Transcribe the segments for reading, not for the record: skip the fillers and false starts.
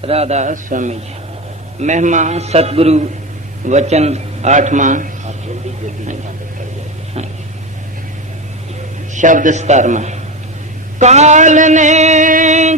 राधा स्वामी जी। महिमा सतगुरु वचन 8वां शब्द 17वां। काल ने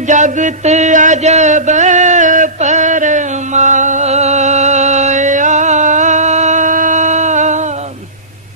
जगत अजब परमाया,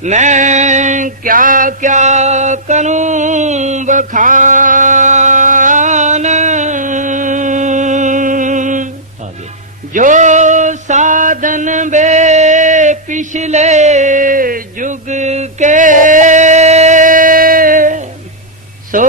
मैं क्या क्या करूं बखान। जो साधन बे पिछले युग के, सो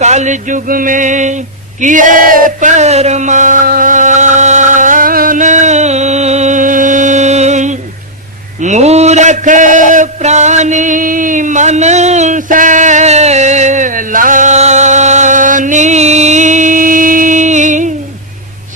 कल युग में किए परमान। मूर्ख प्राणी मन से लानी,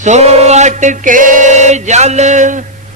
सो अटके जल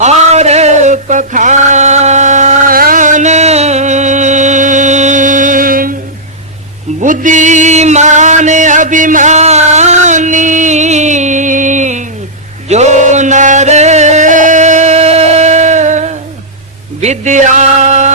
और पखान। बुद्धिमान अभिमानी जो नर, विद्या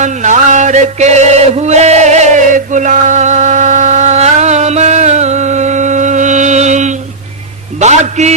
नार के हुए गुलाम। बाकी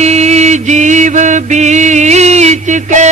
जीव बीच के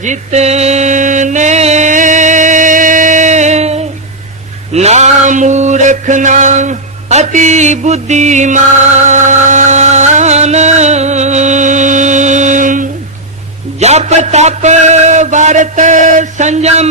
जितने, ना मूर्ख ना अति बुद्धिमान। जप तप व्रत संयम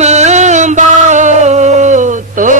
तो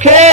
खे,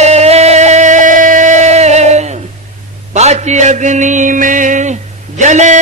पांच अग्नि में जले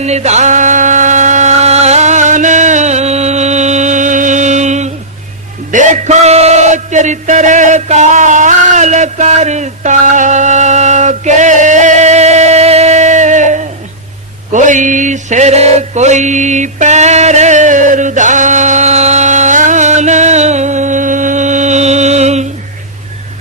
निदान। देखो चरित्र काल करता के, कोई सिर कोई पैर रुदान।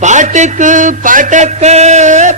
पटक पटक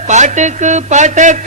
पटक पटक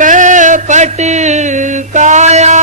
पटकाया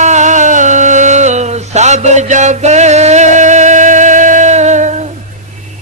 सब जग,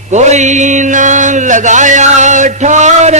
कोई न लगाया ठौर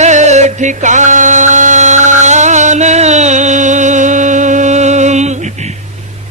ठिकान।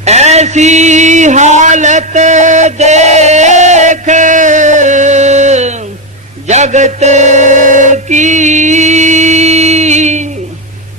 ऐसी हालत देख जगत की,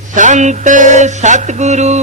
संत सतगुरु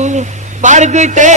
प्रगटे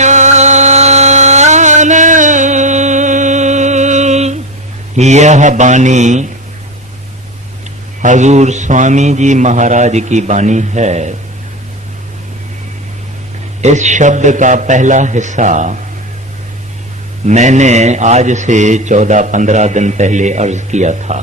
आन। यह बानी हजूर स्वामी जी महाराज की बानी है। इस शब्द का पहला हिस्सा मैंने आज से 14-15 दिन पहले अर्ज किया था,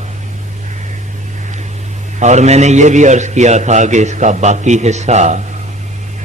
और मैंने ये भी अर्ज किया था कि इसका बाकी हिस्सा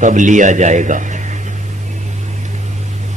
कब लिया जाएगा।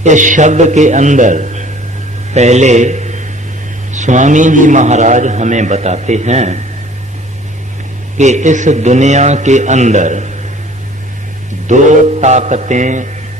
इस शब्द के अंदर पहले स्वामी जी महाराज हमें बताते हैं कि इस दुनिया के अंदर दो ताकतें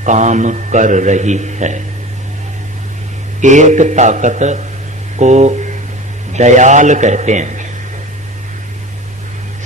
काम कर रही है। एक ताकत को दयाल कहते हैं,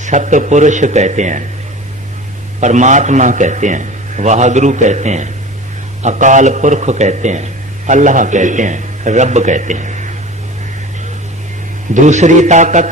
सतपुरुष कहते हैं, परमात्मा कहते हैं, वाहगुरु कहते हैं, अकाल पुरख कहते हैं, अल्लाह कहते हैं, रब कहते हैं। दूसरी ताकत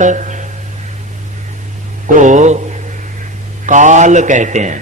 को काल कहते हैं,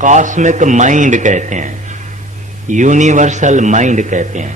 कॉस्मिक माइंड कहते हैं, यूनिवर्सल माइंड कहते हैं,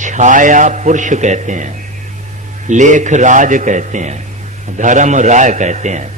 छाया पुरुष कहते हैं, लेख राज कहते हैं, धर्म राय कहते हैं,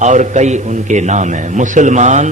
और कई उनके नाम हैं। मुसलमान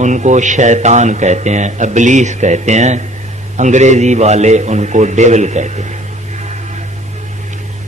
उनको शैतान कहते हैं, इब्लीस कहते हैं, अंग्रेजी वाले उनको डेविल कहते हैं।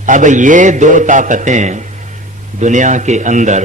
अब ये दो ताकतें दुनिया के अंदर,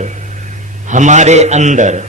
हमारे अंदर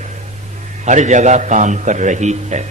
हर जगह काम कर रही है।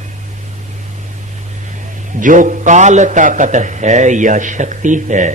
जो काल ताकत है या शक्ति है,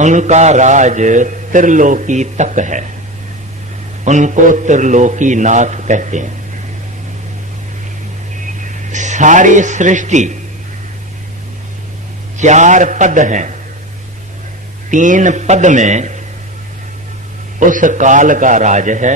उनका राज त्रिलोकी तक है। उनको त्रिलोकी नाथ कहते हैं। सारी सृष्टि 4 पद हैं। 3 पद में उस काल का राज है,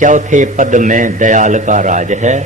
चौथे पद में दयाल का राज है,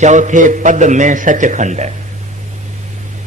चौथे पद में सचखंड है।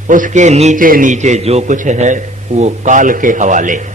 उसके नीचे नीचे जो कुछ है वो काल के हवाले है।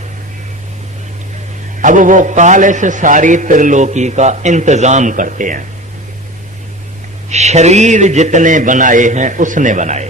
अब वो काल इस सारी त्रिलोकी का इंतजाम करते हैं। शरीर जितने बनाए हैं उसने बनाए।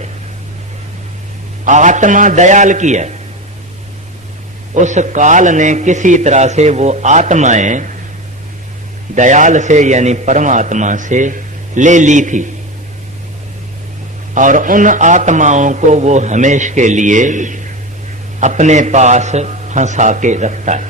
आत्मा दयाल की है। उस काल ने किसी तरह से वो आत्माएं दयाल से यानी परमात्मा से ले ली थी और उन आत्माओं को वो हमेशा के लिए अपने पास फंसा के रखता है।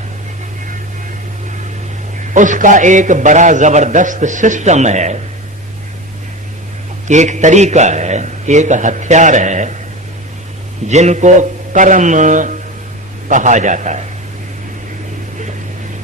उसका एक बड़ा जबरदस्त सिस्टम है, एक तरीका है, एक हथियार है जिनको कर्म कहा जाता है।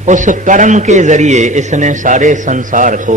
उस कर्म के जरिए इसने सारे संसार को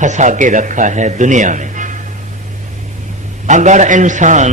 फंसा के रखा है दुनिया में। अगर इंसान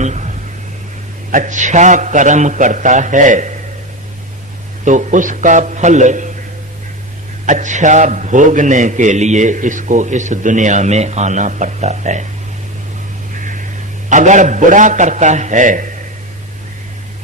अच्छा कर्म करता है तो उसका फल अच्छा भोगने के लिए इसको इस दुनिया में आना पड़ता है। अगर बुरा करता है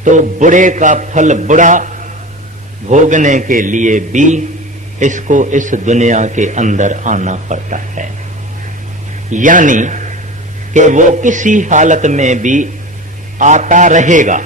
तो बुरे का फल बुरा भोगने के लिए भी इसको इस दुनिया के अंदर आना पड़ता है। यानी कि वो किसी हालत में भी आता रहेगा,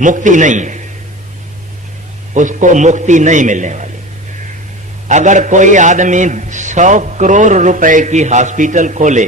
मुक्ति नहीं है, उसको मुक्ति नहीं मिलने वाली। अगर कोई आदमी 100 करोड़ रुपए की हॉस्पिटल खोले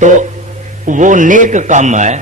तो वो नेक काम है,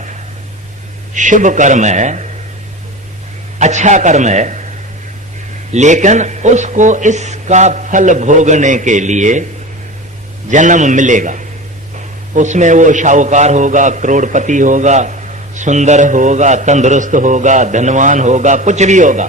शुभ कर्म है, अच्छा कर्म है, लेकिन उसको इसका फल भोगने के लिए जन्म मिलेगा। उसमें वो शाहूकार होगा, करोड़पति होगा, सुंदर होगा, तंदुरुस्त होगा, धनवान होगा, कुछ भी होगा,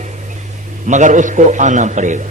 मगर उसको आना पड़ेगा।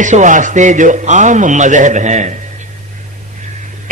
इस वास्ते जो आम मजहब हैं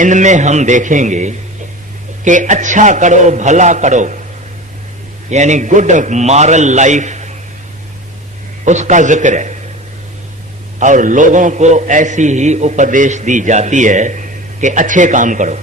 इनमें हम देखेंगे कि अच्छा करो, भला करो, यानी गुड मॉरल लाइफ, उसका जिक्र है और लोगों को ऐसी ही उपदेश दी जाती है कि अच्छे काम करो।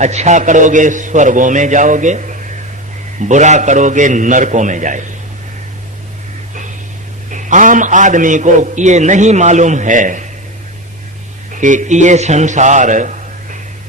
अच्छा करोगे स्वर्गों में जाओगे, बुरा करोगे नरकों में जाएगे। आम आदमी को ये नहीं मालूम है कि ये संसार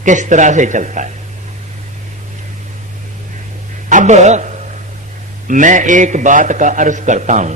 किस तरह से चलता है। अब मैं एक बात का अर्ज करता हूं,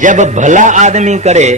जब भला आदमी करे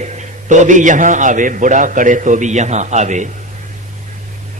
तो भी यहां आवे, बुरा करे तो भी यहां आवे,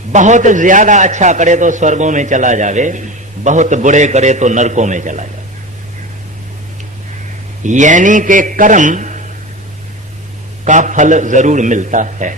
बहुत ज्यादा अच्छा करे तो स्वर्गों में चला जावे, बहुत बुरे करे तो नरकों में चला जावे। यानी कि कर्म का फल जरूर मिलता है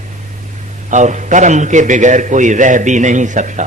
और कर्म के बगैर कोई रह भी नहीं सकता।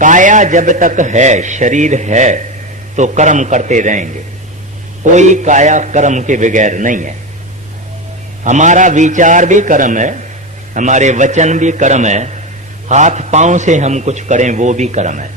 काया जब तक है, शरीर है, तो कर्म करते रहेंगे। कोई काया कर्म के बगैर नहीं है। हमारा विचार भी कर्म है, हमारे वचन भी कर्म है, हाथ पांव से हम कुछ करें वो भी कर्म है।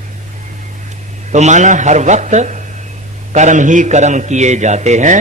तो माना हर वक्त कर्म ही कर्म किए जाते हैं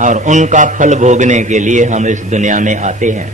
और उनका फल भोगने के लिए हम इस दुनिया में आते हैं।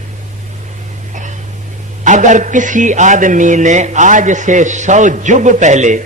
अगर किसी आदमी ने आज से 100 युग पहले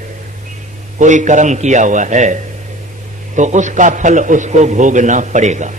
कोई कर्म किया हुआ है तो उसका फल उसको भोगना पड़ेगा।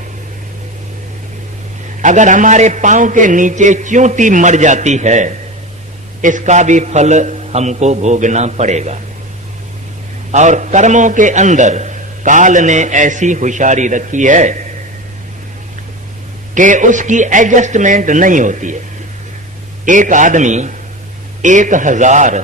अगर हमारे पांव के नीचे चींटी मर जाती है, इसका भी फल हमको भोगना पड़ेगा। और कर्मों के अंदर काल ने ऐसी होशियारी रखी है कि उसकी एडजस्टमेंट नहीं होती है। एक आदमी 1000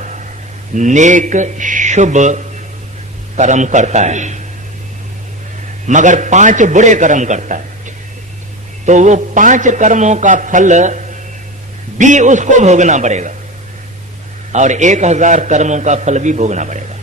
नेक शुभ कर्म करता है मगर 5 बुरे कर्म करता है, तो वो 5 कर्मों का फल भी उसको भोगना पड़ेगा और 1000 कर्मों का फल भी भोगना पड़ेगा।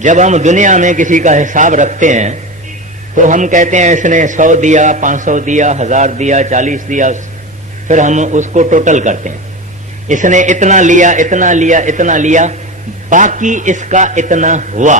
जब हम दुनिया में किसी का हिसाब रखते हैं तो हम कहते हैं इसने 100 दिया, 500 दिया, 1000 दिया, 40 दिया, फिर हम उसको टोटल करते हैं। इसने इतना लिया, इतना लिया, इतना लिया, बाकी इसका इतना हुआ,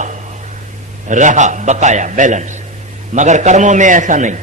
रहा बकाया, बैलेंस। मगर कर्मों में ऐसा नहीं।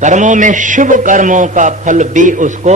कर्मों में शुभ कर्मों का फल भी उसको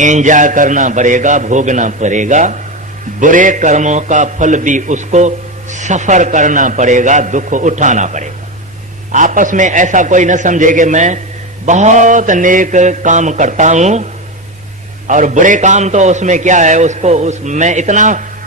एंजॉय करना पड़ेगा, भोगना पड़ेगा। बुरे कर्मों का फल भी उसको सफर करना पड़ेगा, दुख उठाना पड़ेगा। आपस में ऐसा कोई न समझे कि मैं बहुत नेक काम करता हूं और बुरे काम तो उसमें क्या है, मैं इतना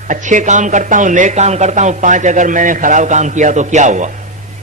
अच्छे काम करता हूं, नेक काम करता हूं, 5 अगर मैंने खराब काम किया तो क्या हुआ?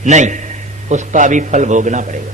नहीं, उसका भी फल भोगना पड़ेगा।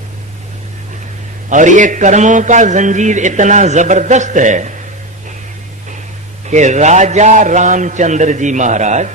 और ये कर्मों का जंजीर इतना जबरदस्त है कि राजा रामचंद्र जी महाराज,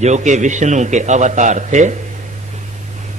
जो कि विष्णु के अवतार थे,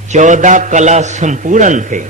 14 कला संपूर्ण थे,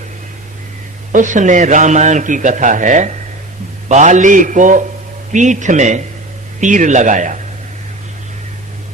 उसने रामायण की कथा है, बाली को पीठ में तीर लगाया,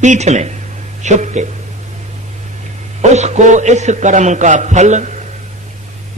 पीठ में छुप के। उसको इस कर्म का फल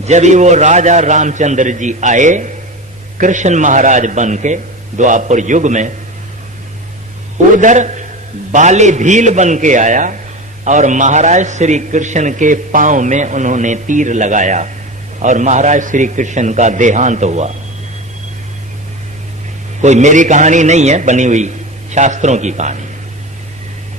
जब वो राजा रामचंद्र जी आए कृष्ण महाराज बन के द्वापर युग में, उधर बाली भील बन के आया और महाराज श्री कृष्ण के पांव में उन्होंने तीर लगाया और महाराज श्री कृष्ण का देहांत हुआ। कोई मेरी कहानी नहीं है, बनी हुई शास्त्रों की कहानी।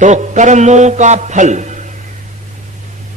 तो कर्मों का फल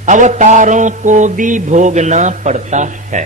अवतारों को भी भोगना पड़ता है,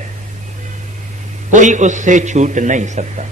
कोई उससे छूट नहीं सकता।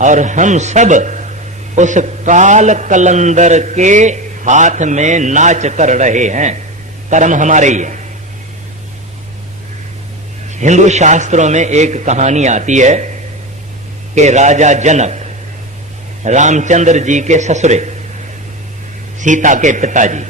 और हम सब उस काल कलंदर के हाथ में नाच कर रहे हैं, कर्म हमारे ही है। हिंदू शास्त्रों में एक कहानी आती है कि राजा जनक, रामचंद्र जी के ससुरे, सीता के पिताजी,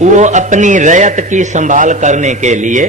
वो अपनी रयत की संभाल करने के लिए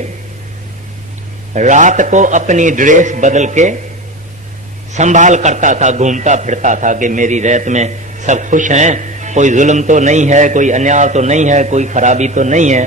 रात को अपनी ड्रेस बदल के संभाल करता था, घूमता फिरता था कि मेरी रयत में सब खुश हैं, कोई जुल्म तो नहीं है, कोई अन्याय तो नहीं है, कोई खराबी तो नहीं है।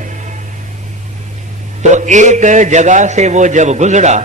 तो एक जगह से वो जब गुजरा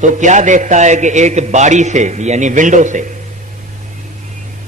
तो क्या देखता है कि एक बाड़ी से, यानी विंडो से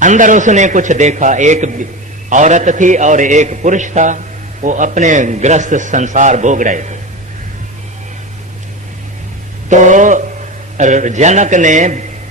अंदर उसने कुछ देखा। एक औरत थी और एक पुरुष था, वो अपने ग्रस्त संसार भोग रहे थे। तो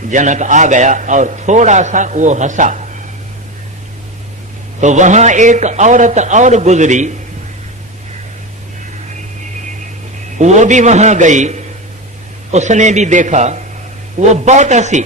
जनक आ गया और थोड़ा सा वो हंसा, तो वहां एक औरत और गुजरी, वो भी वहां गई, उसने भी देखा, वो बहुत हंसी।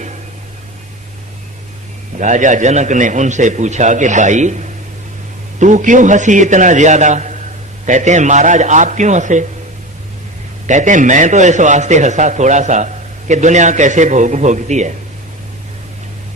राजा जनक ने उनसे पूछा कि भाई तू क्यों हंसी इतना ज्यादा? कहते हैं महाराज आप क्यों हंसे? कहते हैं मैं तो इस वास्ते हंसा थोड़ा सा कि दुनिया कैसे भोगती है।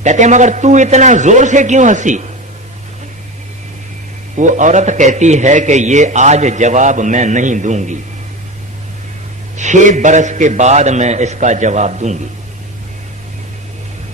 कहते हैं मगर तू इतना जोर से क्यों हंसी? वो औरत कहती है कि ये आज जवाब मैं नहीं दूंगी, 6 बरस के बाद मैं इसका जवाब दूंगी।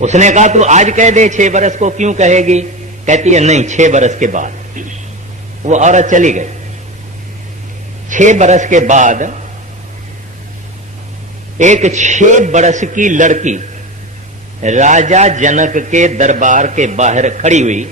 उसने कहा तू आज कह दे, 6 बरस को क्यों कहेगी? कहती है नहीं, 6 बरस के बाद। वो औरत चली गई। 6 बरस के बाद एक 6 बरस की लड़की राजा जनक के दरबार के बाहर खड़ी हुई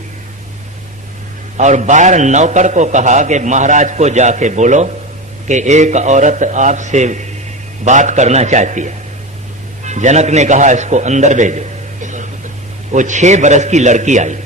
और बाहर नौकर को कहा कि महाराज को जाके बोलो कि एक औरत आपसे बात करना चाहती है। जनक ने कहा इसको अंदर भेजो। वो 6 बरस की लड़की आई।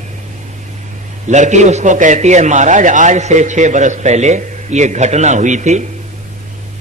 लड़की उसको कहती है महाराज आज से 6 बरस पहले ये घटना हुई थी,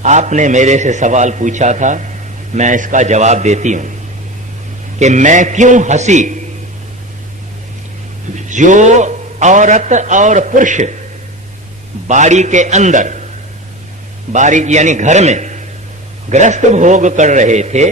आपने मेरे से सवाल पूछा था, मैं इसका जवाब देती हूं कि मैं क्यों हंसी। जो औरत और पुरुष बाड़ी के अंदर, बाड़ी यानी घर में ग्रस्त भोग कर रहे थे,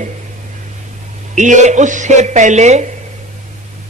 ये उससे पहले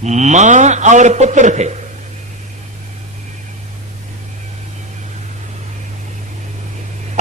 मां और पुत्र थे।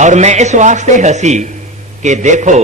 और मैं इस वास्ते हंसी कि देखो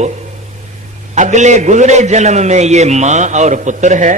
अगले गुजरे जन्म में ये मां और पुत्र है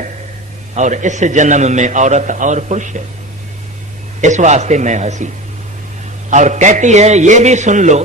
और इस जन्म में औरत और पुरुष है। इस वास्ते मैं हंसी। और कहती है ये भी सुन लो,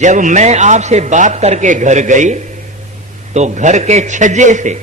जब मैं आपसे बात करके घर गई तो घर के छज्जे से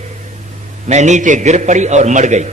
मैं नीचे गिर पड़ी और मर गई।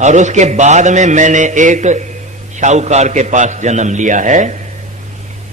और उसके बाद में मैंने एक शाहूकार के पास जन्म लिया है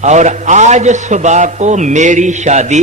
और आज सुबह को मेरी शादी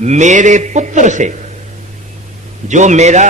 मेरे पुत्र से, जो मेरा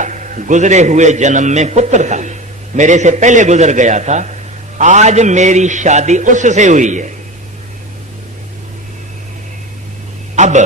गुजरे हुए जन्म में पुत्र था, मेरे से पहले गुजर गया था, आज मेरी शादी उससे हुई है। अब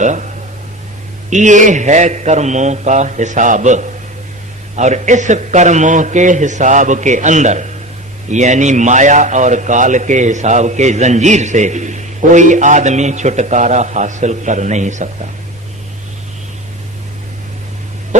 ये है कर्मों का हिसाब, और इस कर्मों के हिसाब के अंदर यानी माया और काल के हिसाब के जंजीर से कोई आदमी छुटकारा हासिल कर नहीं सकता।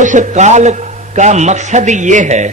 उस काल का मकसद ये है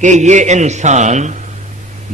कि ये इंसान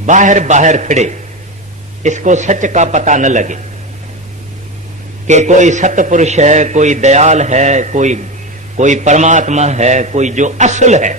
बाहर बाहर फिरे, इसको सच का पता न लगे कि कोई सत्पुरुष है, कोई दयाल है, कोई परमात्मा है, कोई जो असल है,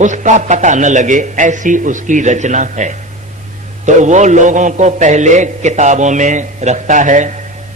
उसका पता न लगे, ऐसी उसकी रचना है। तो वो लोगों को पहले किताबों में रखता है,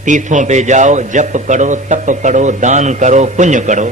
तीर्थों पे जाओ, जप करो, तप करो, दान करो, पुण्य करो,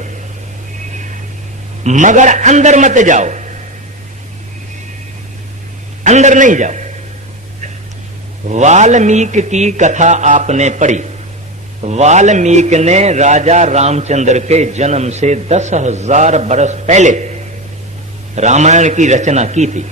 मगर अंदर मत जाओ, अंदर नहीं जाओ। वाल्मीकि की कथा आपने पढ़ी। वाल्मीकि ने राजा रामचंद्र के जन्म से 10,000 बरस पहले रामायण की रचना की थी,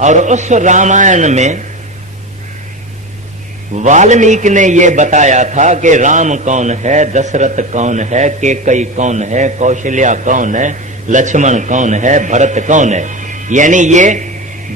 और उस रामायण में वाल्मीकि ने यह बताया था कि राम कौन है, दशरथ कौन है, केकई कौन है, कौशल्या कौन है, लक्ष्मण कौन है, भरत कौन है। यानी ये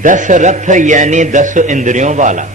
दशरथ यानी 10 इंद्रियों वाला,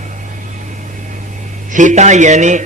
सीता यानी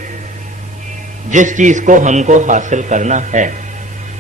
जिस चीज को हमको हासिल करना है,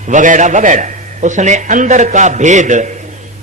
वगैरह वगैरह। उसने अंदर का भेद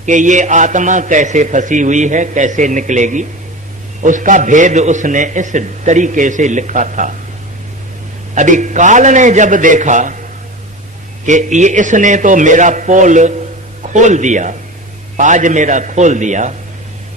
कि ये आत्मा कैसे फंसी हुई है, कैसे निकलेगी, उसका भेद उसने इस तरीके से लिखा था। अभी काल ने जब देखा कि ये इसने तो मेरा पोल खोल दिया, पाज मेरा खोल दिया,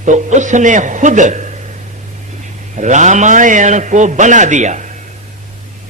तो उसने खुद रामायण को बना दिया,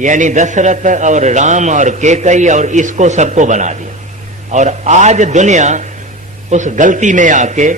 यानी दशरथ और राम और केकई और इसको सबको बना दिया। और आज दुनिया उस गलती में आके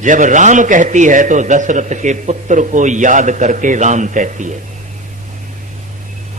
जब राम कहती है तो दशरथ के पुत्र को याद करके राम कहती है।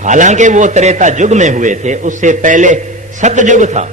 हालांकि वो त्रेता युग में हुए थे, उससे पहले सतयुग था,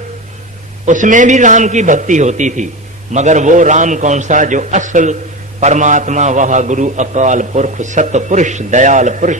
उसमें भी राम की भक्ति होती थी, मगर वो राम कौन सा जो असल परमात्मा, वह गुरु अकाल पुरख सतपुरुष दयाल पुरुष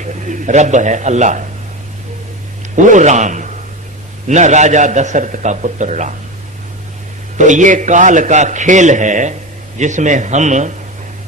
रब है, अल्लाह है, वो राम, न राजा दशरथ का पुत्र राम। तो ये काल का खेल है जिसमें हम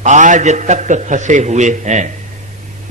आज तक फंसे हुए हैं।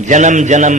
जन्म जन्म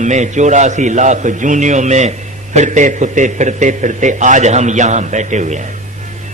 में 84 लाख जूनियों में फिरते फिरते आज हम यहां बैठे हुए हैं,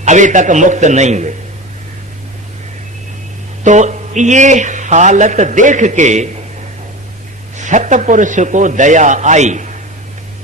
अभी तक मुक्त नहीं हुए। तो ये हालत देख के सतपुरुष को दया आई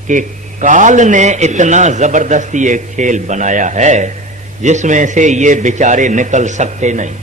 कि काल ने इतना जबरदस्ती एक खेल बनाया है जिसमें से ये बेचारे निकल सकते नहीं।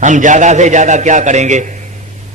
हम ज्यादा से ज्यादा क्या करेंगे?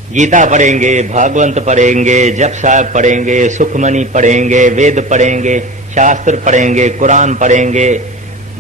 गीता पढ़ेंगे, भागवत पढ़ेंगे, जप साहब पढ़ेंगे, सुखमणि पढ़ेंगे, वेद पढ़ेंगे, शास्त्र पढ़ेंगे, कुरान पढ़ेंगे,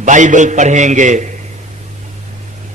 बाइबल पढ़ेंगे।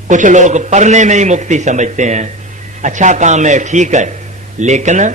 कुछ लोग पढ़ने में ही मुक्ति समझते हैं, अच्छा काम है, ठीक है, लेकिन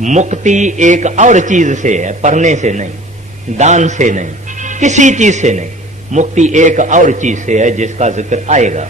मुक्ति एक और चीज से है, पढ़ने से नहीं, दान से नहीं, किसी चीज से नहीं। मुक्ति एक और चीज से है जिसका जिक्र आएगा।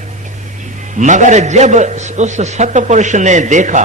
मगर जब उस सतपुरुष ने देखा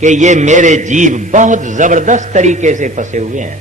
कि ये मेरे जीव बहुत जबरदस्त तरीके से फंसे हुए हैं,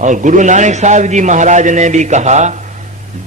और गुरु नानक साहब जी महाराज ने भी कहा,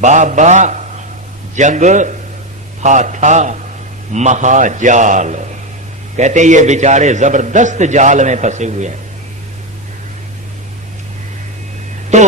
बाबा जग फाथा महाजाल, कहते ये बेचारे जबरदस्त जाल में फंसे हुए हैं। तो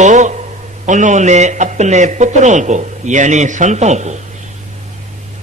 उन्होंने अपने पुत्रों को यानी संतों को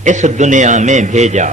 इस दुनिया में भेजा।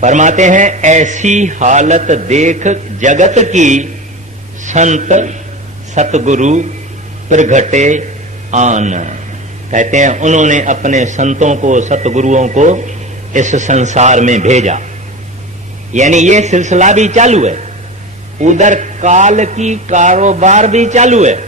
फरमाते हैं, ऐसी हालत देख जगत की संत सतगुरु प्रगटे आन। कहते हैं उन्होंने अपने संतों को, सतगुरुओं को इस संसार में भेजा, यानी ये सिलसिला भी चालू है। उधर काल की कारोबार भी चालू है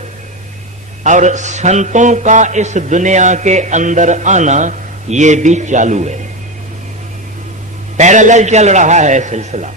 और संतों का इस दुनिया के अंदर आना ये भी चालू है। पैरेलल चल रहा है सिलसिला।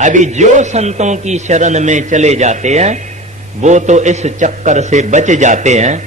अभी जो संतों की शरण में चले जाते हैं वो तो इस चक्कर से बच जाते हैं,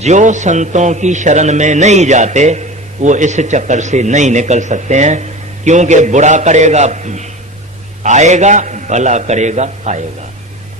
जो संतों की शरण में नहीं जाते वो इस चक्कर से नहीं निकल सकते हैं, क्योंकि बुरा करेगा आएगा, भला करेगा आएगा।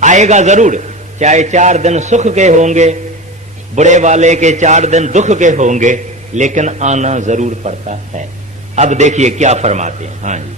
आएगा जरूर, चाहे 4 दिन सुख के होंगे, बुरे वाले के 4 दिन दुख के होंगे, लेकिन आना जरूर पड़ता है। अब देखिए क्या फरमाते हैं। हाँ जी,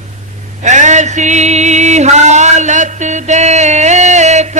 ऐसी हालत देख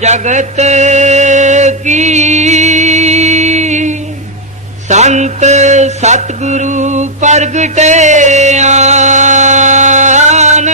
जगत की, संत सतगुरु प्रगटे आन।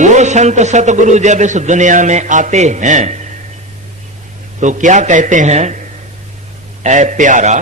वो संत सतगुरु जब इस दुनिया में आते हैं तो क्या कहते हैं? ऐ प्यारा,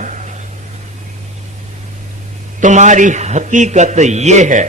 तुम्हारी हकीकत ये है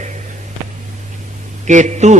कि तू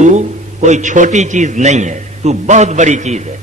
कोई छोटी चीज नहीं है, तू बहुत बड़ी चीज है।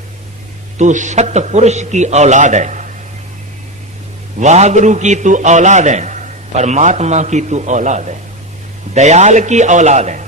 तू सतपुरुष की औलाद है, वाहगुरु की तू औलाद है, परमात्मा की तू औलाद है, दयाल की औलाद है।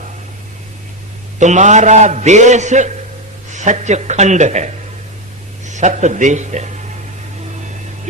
तुम्हारा देश सचखंड है, सत देश है।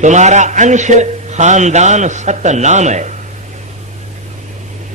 तुम्हारा अंश खानदान सत नाम है।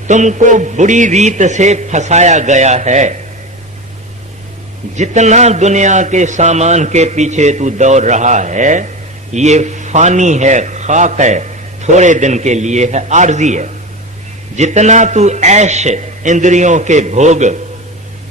तुमको बुरी रीत से फंसाया गया है। जितना दुनिया के सामान के पीछे तू दौड़ रहा है ये फानी है, खाक है, थोड़े दिन के लिए है, आर्जी है। जितना तू ऐश इंद्रियों के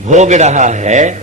भोग रहा है,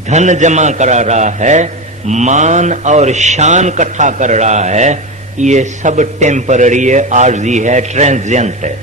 धन जमा करा रहा है, मान और शान इकट्ठा कर रहा है, ये सब टेम्पररी है, आर्जी है, ट्रांजिएंट है,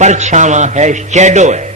परछावा है, शैडो है।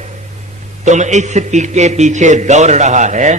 तुम इस के पीछे दौड़ रहा है,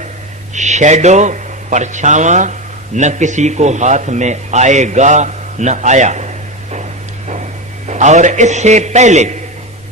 शैडो, परछावा, न किसी को हाथ में आएगा न आया। और इससे पहले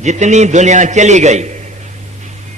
जितनी दुनिया चली गई,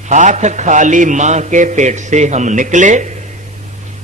हाथ खाली मां के पेट से हम निकले,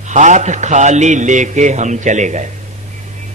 हाथ खाली लेके हम चले गए।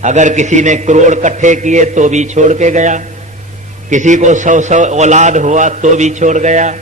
अगर किसी ने करोड़ इकट्ठे किए तो भी छोड़ के गया, किसी को 100 औलाद हुआ तो भी छोड़ गया,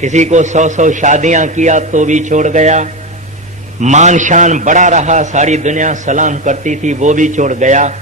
किसी को 100 शादियां किया तो भी छोड़ गया, मान शान बड़ा रहा, सारी दुनिया सलाम करती थी, वो भी छोड़ गया,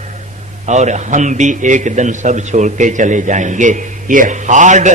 और हम भी एक दिन सब छोड़ के चले जाएंगे। ये हार्ड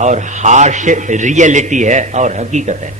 और हार्श रियलिटी है और हकीकत है।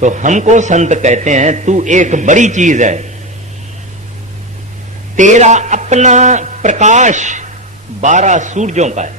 तो हमको संत कहते हैं तू एक बड़ी चीज है, तेरा अपना प्रकाश 12 सूरजों का है।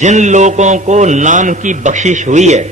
जिन लोगों को नाम की बख्शिश हुई है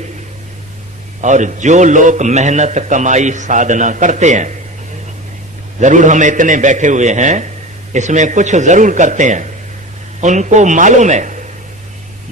और जो लोग मेहनत कमाई साधना करते हैं, जरूर हम इतने बैठे हुए हैं, इसमें कुछ जरूर करते हैं, उनको मालूम है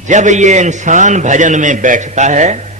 जब ये इंसान भजन में बैठता है,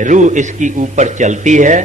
रूह इसकी ऊपर चलती है,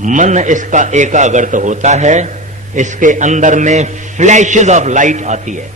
मन इसका एकाग्रत होता है, इसके अंदर में फ्लैशेस ऑफ लाइट आती है।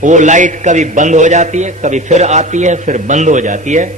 वो लाइट कभी बंद हो जाती है, कभी फिर आती है, फिर बंद हो जाती है,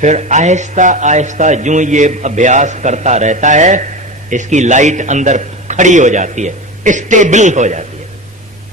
फिर आहिस्ता आहिस्ता जो ये अभ्यास करता रहता है, इसकी लाइट अंदर खड़ी हो जाती है, स्टेबल हो जाती है,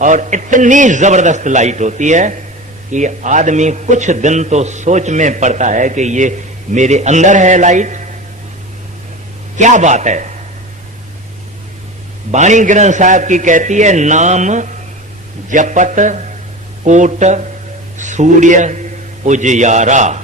और इतनी जबरदस्त लाइट होती है कि आदमी कुछ दिन तो सोच में पड़ता है कि ये मेरे अंदर है लाइट, क्या बात है। बाणी ग्रंथ साहब की कहती है, नाम जपत कोट सूर्य उजियारा।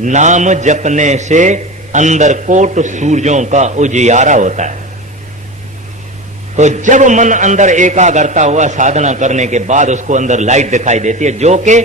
नाम जपने से अंदर कोट सूरजों का उजियारा होता है। तो जब मन अंदर एकाग्रता हुआ साधना करने के बाद उसको अंदर लाइट दिखाई देती है, जो कि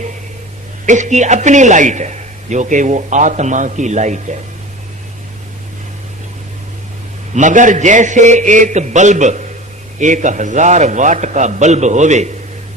इसकी अपनी लाइट है, जो कि वो आत्मा की लाइट है। मगर जैसे एक बल्ब 1000 वाट का बल्ब होवे,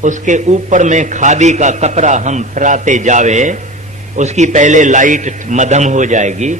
उसके ऊपर में खादी का कपड़ा हम फिराते जावे, उसकी पहले लाइट मध्यम हो जाएगी,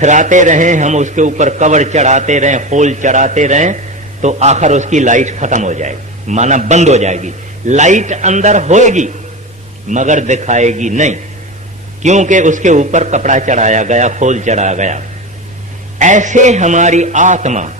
फिराते रहें हम, उसके ऊपर कवर चढ़ाते रहें, होल चढ़ाते रहें, तो आखिर उसकी लाइट खत्म हो जाएगी, माना बंद हो जाएगी। लाइट अंदर होएगी मगर दिखाएगी नहीं। क्योंकि उसके ऊपर कपड़ा चढ़ाया गया, खोल चढ़ाया गया। ऐसे हमारी आत्मा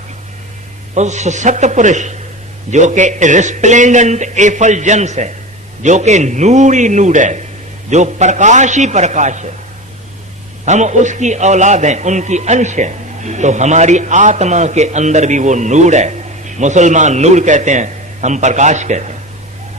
उस सतपुरुष जो कि रिस्प्लेंडेंट एफलजेंस है, जो कि नूर ही नूर है, जो प्रकाश ही प्रकाश है, हम उसकी औलाद हैं, उनकी अंश है, तो हमारी आत्मा के अंदर भी वो नूर है। मुसलमान नूर कहते हैं, हम प्रकाश कहते हैं,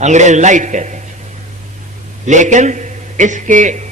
अंग्रेज लाइट कहते हैं। लेकिन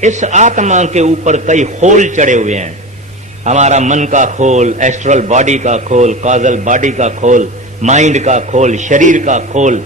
इस आत्मा के ऊपर कई खोल चढ़े हुए हैं। हमारा मन का खोल, एस्ट्रल बॉडी का खोल, कॉजल बॉडी का खोल, माइंड का खोल, शरीर का खोल।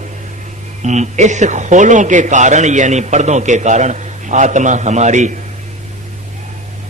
इस खोलों के कारण यानी पर्दों के कारण आत्मा हमारी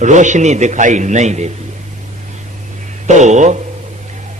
रोशनी दिखाई नहीं देती है। तो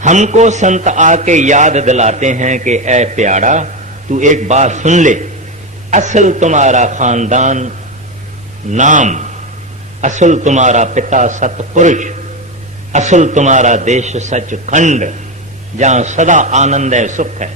हमको संत आके याद दिलाते हैं कि ऐ प्यारा, तू एक बात सुन ले, असल तुम्हारा खानदान नाम, असल तुम्हारा पिता सतपुरुष, असल तुम्हारा देश सचखंड, जहां सदा आनंद है, सुख है,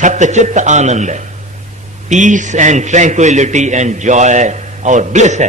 सतचित्त आनंद है, peace and tranquility and joy और ब्लिस है।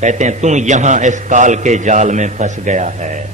कहते हैं तू यहां इस काल के जाल में फंस गया है।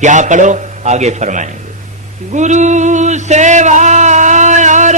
क्या करो? आगे फरमाएंगे। गुरु सेवा और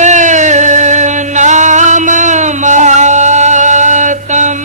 नाम महात्म,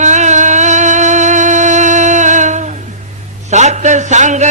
सत्संग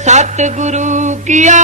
सतगुरु किया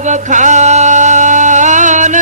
बखान।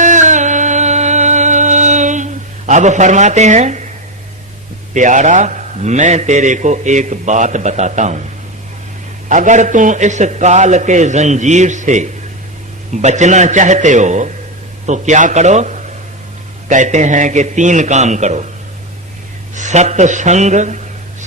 अब फरमाते हैं, प्यारा मैं तेरे को एक बात बताता हूं, अगर तू इस काल के जंजीर से बचना चाहते हो तो क्या करो? कहते हैं कि 3 काम करो, सत्संग,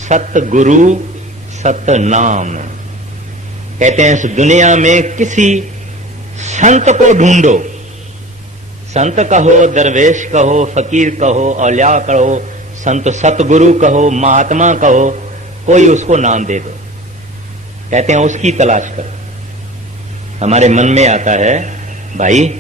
सतगुरु, सतनाम। कहते हैं इस दुनिया में किसी संत को ढूंढो, संत कहो, दरवेश कहो, फकीर कहो, औलिया कहो, संत सतगुरु कहो, महात्मा कहो, कोई उसको नाम दे दो। कहते हैं उसकी तलाश करो। हमारे मन में आता है, भाई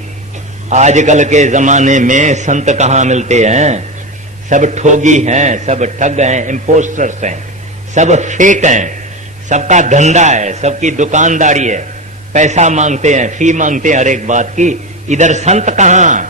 आजकल के जमाने में संत कहां मिलते हैं, सब ठोगी हैं, सब ठग हैं, इम्पोस्टर्स हैं, सब फेक हैं, सबका धंधा है, सबकी दुकानदारी है, पैसा मांगते हैं, फी मांगते हैं हर एक बात की। इधर संत कहां?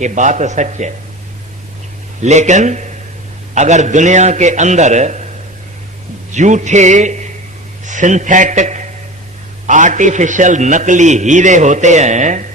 ये बात सच है। लेकिन अगर दुनिया के अंदर झूठे सिंथेटिक आर्टिफिशियल नकली हीरे होते हैं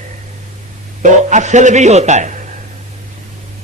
तो असल भी होता है,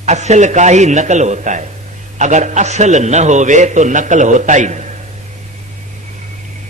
असल का ही नकल होता है। अगर असल न होवे तो नकल होता ही नहीं।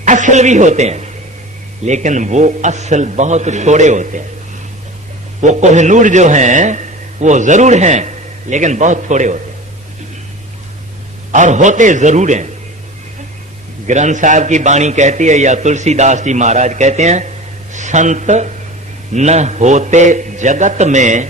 असल भी होते हैं लेकिन वो असल बहुत थोड़े होते हैं। वो कोहिनूर जो हैं वो जरूर हैं लेकिन बहुत थोड़े होते हैं, और होते जरूर हैं। ग्रंथ साहब की वाणी कहती है, या तुलसीदास जी महाराज कहते हैं, संत न होते जगत में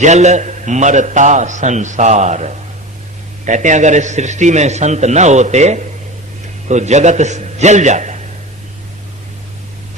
जल मरता संसार। कहते हैं अगर इस सृष्टि में संत न होते तो जगत जल जाता।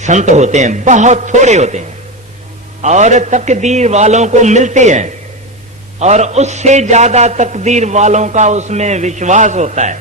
संत होते हैं, बहुत थोड़े होते हैं, और तकदीर वालों को मिलते हैं, और उससे ज्यादा तकदीर वालों का उसमें विश्वास होता है,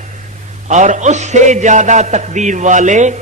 और उससे ज्यादा तकदीर वाले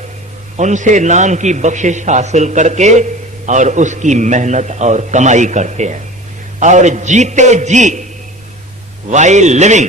उनसे नाम की बख्शिश हासिल करके और उसकी मेहनत और कमाई करते हैं, और जीते जी वाइल लिविंग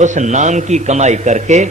उस नाम की कमाई करके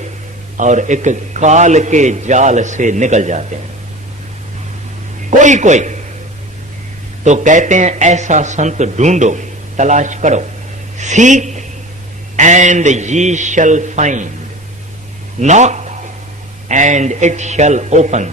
और एक काल के जाल से निकल जाते हैं। कोई कोई तो कहते हैं ऐसा संत ढूंढो, तलाश करो, seek and ye shall find, knock and it shall open।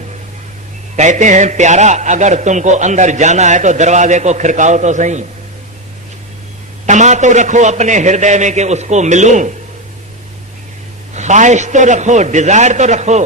कहते हैं प्यारा अगर तुमको अंदर जाना है तो दरवाजे को खिड़काओ तो सही, तमा तो रखो अपने हृदय में कि उसको मिलूं, ख्वाहिश तो रखो, डिजायर तो रखो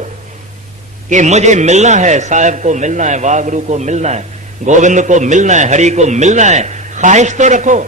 कि मुझे मिलना है, साहब को मिलना है, वागुरु को मिलना है, गोविंद को मिलना है, हरि को मिलना है, ख्वाहिश तो रखो।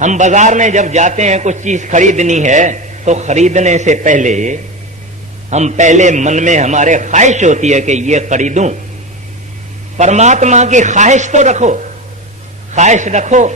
हम बाजार में जब जाते हैं कुछ चीज खरीदनी है तो खरीदने से पहले हम पहले मन में हमारे ख्वाहिश होती है कि ये खरीदूं। परमात्मा की ख्वाहिश तो रखो, ख्वाहिश रखो,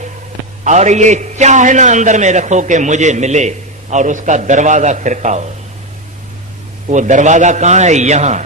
और ये चाहना अंदर में रखो कि मुझे मिले, और उसका दरवाजा खिड़काओ। वो दरवाजा कहां है? यहां।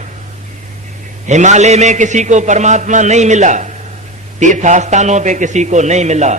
हिमालय में किसी को परमात्मा नहीं मिला, तीर्थस्थानों पे किसी को नहीं मिला,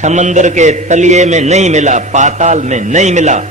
समंदर के तलिए में नहीं मिला, पाताल में नहीं मिला।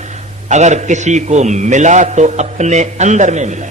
अगर किसी को मिला तो अपने अंदर में मिला।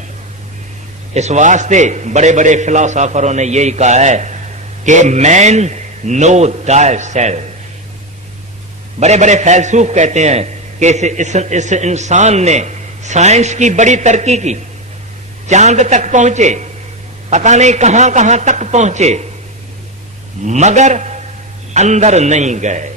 इस वास्ते बड़े बड़े फिलोसोफरों ने यही कहा है कि मैन नो दाय सेल्फ। बड़े बड़े फैलसूफ कहते हैं कि इस इंसान ने साइंस की बड़ी तरक्की की, चांद तक पहुंचे, पता नहीं कहां कहां तक पहुंचे, मगर अंदर नहीं गए,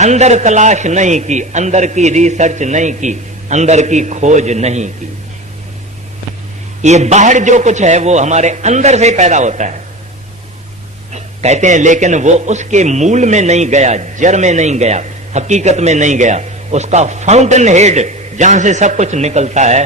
अंदर तलाश नहीं की, अंदर की रिसर्च नहीं की, अंदर की खोज नहीं की। ये बाहर जो कुछ है वो हमारे अंदर से पैदा होता है, कहते हैं, लेकिन वो उसके मूल में नहीं गया, जड़ में नहीं गया, हकीकत में नहीं गया। उसका फाउंटेन हेड जहां से सब कुछ निकलता है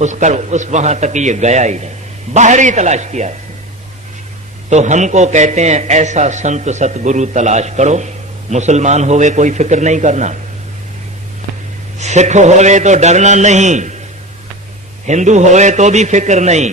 उस वहां तक ये गया ही नहीं, बाहर ही तलाश किया। तो हमको कहते हैं ऐसा संत सतगुरु तलाश करो। मुसलमान होवे कोई फिक्र नहीं करना, सिख होवे तो डरना नहीं, हिंदू होवे तो भी फिक्र नहीं,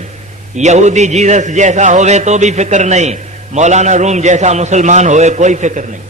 यहूदी जीसस जैसा होवे तो भी फिक्र नहीं, मौलाना रूम जैसा मुसलमान होवे कोई फिक्र नहीं।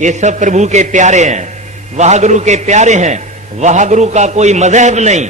ये सब प्रभु के प्यारे हैं, वाहगुरु के प्यारे हैं। वाहगुरु का कोई मजहब नहीं,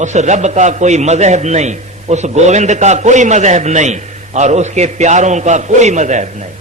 उस रब का कोई मजहब नहीं, उस गोविंद का कोई मजहब नहीं, और उसके प्यारों का कोई मजहब नहीं।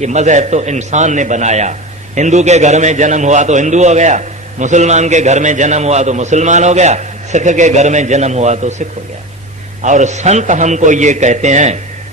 ये मजहब तो इंसान ने बनाया। हिंदू के घर में जन्म हुआ तो हिंदू हो गया, मुसलमान के घर में जन्म हुआ तो मुसलमान हो गया, सिख के घर में जन्म हुआ तो सिख हो गया। और संत हमको ये कहते हैं,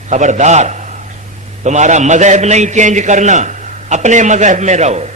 खबरदार, तुम्हारा मजहब नहीं चेंज करना, अपने मजहब में रहो।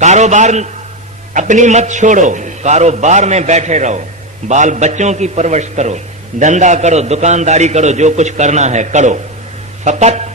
कारोबार अपनी मत छोड़ो, कारोबार में बैठे रहो, बाल बच्चों की परवरिश करो, धंधा करो, दुकानदारी करो, जो कुछ करना है करो, फकत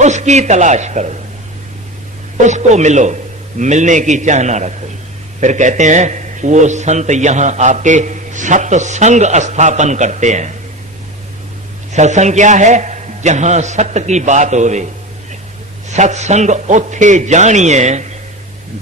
उसकी तलाश करो, उसको मिलो, मिलने की चाहना रखो। फिर कहते हैं वो संत यहां आके सत्संग स्थापन करते हैं। सत्संग क्या है? जहां सत्य की बात होवे। सत्संग ओथे जानिए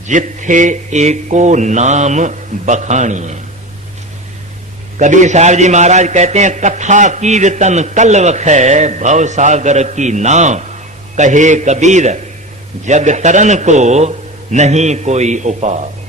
जिथे एको नाम बखानिए। कबीर साहब जी महाराज कहते हैं, कथा कीर्तन कलवख है, भव सागर की नाव, कहे कबीर जग तरन को नहीं कोई उपाय।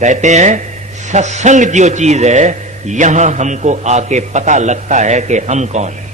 कहते हैं सत्संग जो चीज है, यहां हमको आके पता लगता है कि हम कौन है।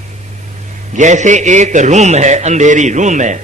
जैसे एक रूम है, अंधेरी रूम है,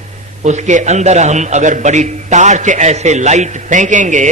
उसके अंदर हम अगर बड़ी टार्च ऐसे लाइट फेंकेंगे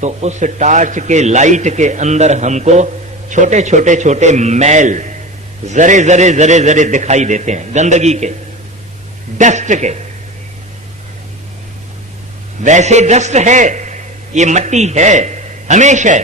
तो उस टार्च के लाइट के अंदर हमको छोटे छोटे छोटे मैल जरे जरे जरे जरे दिखाई देते हैं, गंदगी के, डस्ट के। वैसे डस्ट है, ये मट्टी है, हमेशा,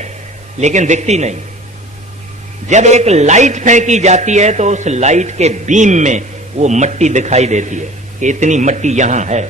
लेकिन दिखती नहीं। जब एक लाइट फेंकी जाती है तो उस लाइट के बीम में वो मट्टी दिखाई देती है कि इतनी मट्टी यहां है।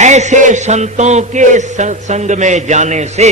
ऐसे संतों के सत्संग में जाने से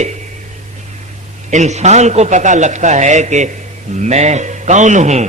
इंसान को पता लगता है कि मैं कौन हूं,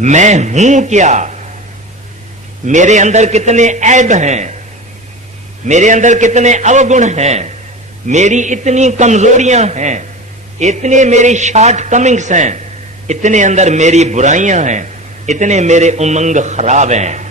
मैं हूं क्या, मेरे अंदर कितने ऐब हैं, मेरे अंदर कितने अवगुण हैं, मेरी इतनी कमजोरियां हैं, इतने मेरी शॉर्ट कमिंग्स हैं, इतने अंदर मेरी बुराइयां हैं, इतने मेरे उमंग खराब हैं।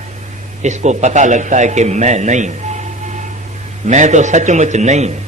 इसको पता लगता है कि मैं नहीं हूं, मैं तो सचमुच नहीं हूं।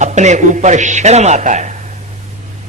अपने ऊपर शर्म आता है,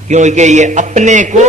क्योंकि ये अपने को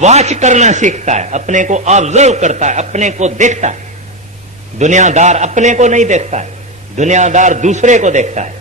वॉच करना सीखता है, अपने को ऑब्जर्व करता है, अपने को देखता है। दुनियादार अपने को नहीं देखता है, दुनियादार दूसरे को देखता है।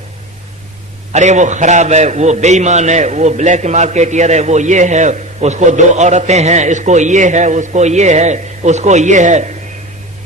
अरे वो खराब है, वो बेईमान है, वो ब्लैक मार्केटियर है, वो ये है, उसको 2 औरतें हैं, इसको ये है, उसको ये है, उसको ये है।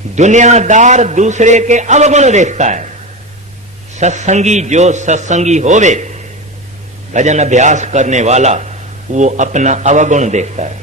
दुनियादार दूसरे के अवगुण देखता है। सत्संगी जो सत्संगी होवे, भजन अभ्यास करने वाला, वो अपना अवगुण देखता है,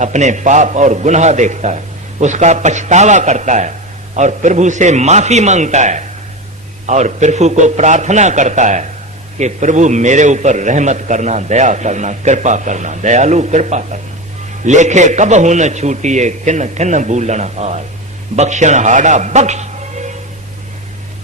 अपने पाप और गुनाह देखता है, उसका पछतावा करता है और प्रभु से माफी मांगता है और प्रभु को प्रार्थना करता है कि प्रभु मेरे ऊपर रहमत करना, दया करना, कृपा करना, दयालु कृपा करना। लेखे कब हूं न छूटिए, खिन खिन भूलन हार, बख्शण हाड़ा बख्श।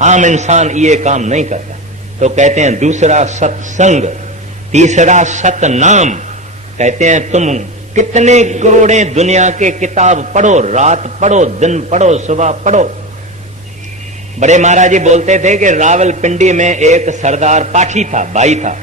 आम इंसान ये काम नहीं करता। तो कहते हैं दूसरा सत्संग, तीसरा सतनाम। कहते हैं तुम कितने करोड़ें दुनिया के किताब पढ़ो, रात पढ़ो, दिन पढ़ो, सुबह पढ़ो। बड़े महाराज जी बोलते थे कि रावलपिंडी में एक सरदार पाठी था, भाई था।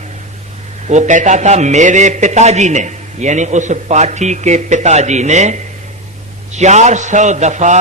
वो कहता था मेरे पिताजी ने, यानी उस पाठी के पिताजी ने 400 दफा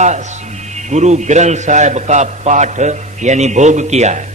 गुरु ग्रंथ साहिब का पाठ यानी भोग किया है।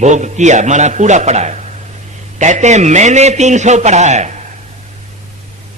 भोग किया माना पूरा पढ़ा है। कहते हैं मैंने 300 पढ़ा है।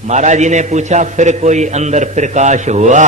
महाराज जी ने पूछा फिर कोई अंदर प्रकाश हुआ?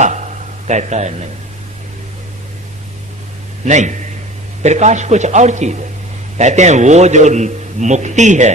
कहता है नहीं, नहीं, प्रकाश कुछ और चीज है। कहते हैं वो जो मुक्ति है,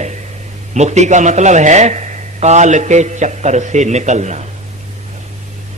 मुक्ति का मतलब है काल के चक्कर से निकलना,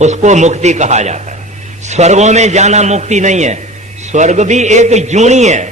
उसको मुक्ति कहा जाता है। स्वर्गों में जाना मुक्ति नहीं है, स्वर्ग भी एक जूनी है,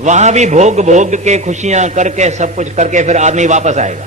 वहां भी भोग भोग के खुशियां करके सब कुछ करके फिर आदमी वापस आएगा।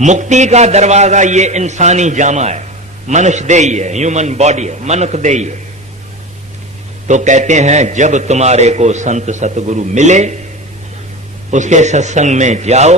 मुक्ति का दरवाजा ये इंसानी जामा है, मनुष्य देही है, ह्यूमन बॉडी है, मनुष्य देही है। तो कहते हैं जब तुम्हारे को संत सतगुरु मिले, उसके सत्संग में जाओ,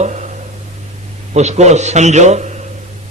उसको समझो।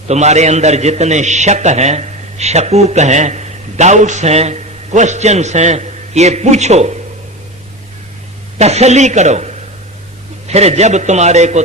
तुम्हारे अंदर जितने शक हैं, शकूक हैं, डाउट्स हैं, क्वेश्चंस हैं, ये पूछो, तसल्ली करो। फिर जब तुम्हारे को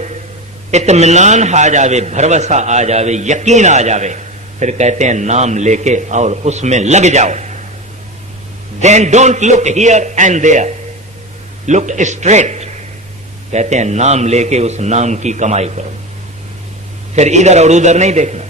इत्मीनान आ जावे, भरोसा आ जावे, यकीन आ जावे, फिर कहते हैं नाम लेके और उसमें लग जाओ। Then don't look here and there, look straight. कहते हैं नाम लेके उस नाम की कमाई करो, फिर इधर और उधर नहीं देखना।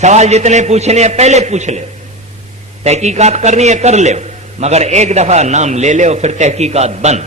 सवाल जितने पूछने हैं पहले पूछ ले, तहकीकात करनी है कर ले, मगर एक दफा नाम ले ले फिर तहकीकात बंद।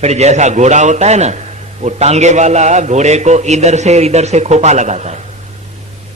फिर जैसा घोड़ा होता है ना, वो टांगे वाला घोड़े को इधर से खोपा लगाता है।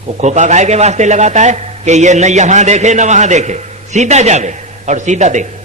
वो खोपा काहे के वास्ते लगाता है कि ये न यहां देखे न वहां देखे, सीधा जावे और सीधा देखे।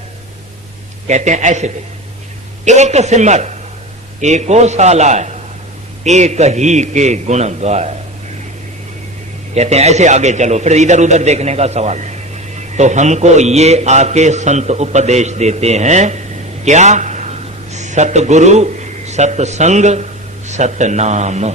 कहते हैं ऐसे देखे, एक सिमर एको सालाय, एक ही के गुण गाय। कहते हैं ऐसे आगे चलो, फिर इधर उधर देखने का सवाल है। तो हमको ये आके संत उपदेश देते हैं क्या? सतगुरु, सत्संग, सतनाम।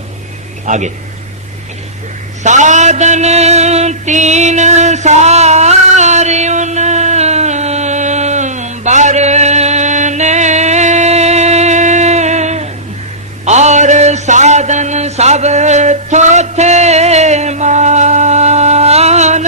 आगे साधन तीन सारे उन बरने, और साधन सब थोथे मान।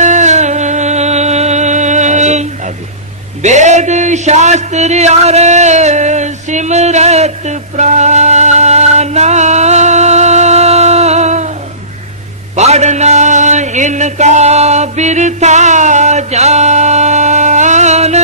वेद शास्त्र और सिमरत प्राणा, पढ़ना इनका बिरथा जान।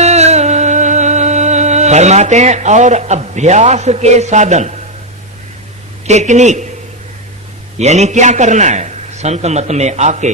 फरमाते हैं और अभ्यास के साधन, टेक्निक, यानी क्या करना है। संत मत में आके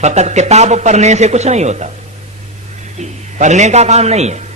फकत किताब पढ़ने से कुछ नहीं होता, पढ़ने का काम नहीं है।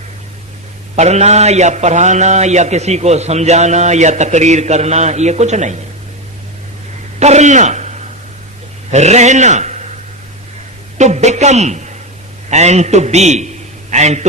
पढ़ना या पढ़ाना या किसी को समझाना या तकरीर करना, ये कुछ नहीं है। करना, रहना, to become and to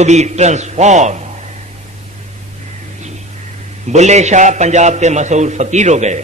be transform. Bulleh Shah Punjab के मशहूर फकीर हो गए।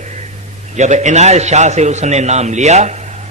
जब इनायत शाह से उसने नाम लिया,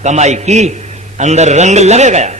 कमाई की, अंदर रंग लग गया।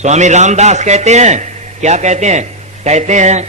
स्वामी रामदास कहते हैं, क्या कहते हैं? कहते हैं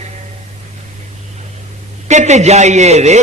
कित जाइए रे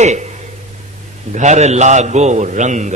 घर लागो रंग।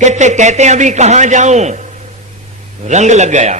कहते हैं अभी कहां जाऊं, रंग लग गया।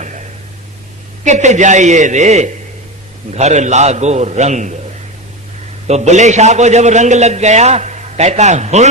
कित जाइए रे घर लागो रंग। तो बुले शाह को जब रंग लग गया, कहता हुण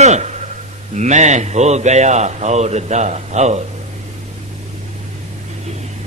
मैं हो गया और दा और।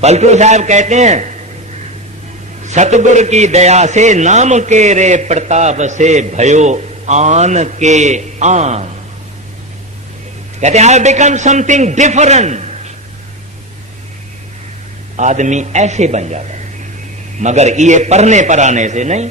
पलटू साहब कहते हैं सतगुर की दया से नाम के रे प्रताप से भयो आन के आन। कहते हैं आई बिकम समथिंग डिफरेंट। आदमी ऐसे बन जाता है, मगर ये पढ़ने पढ़ाने से नहीं।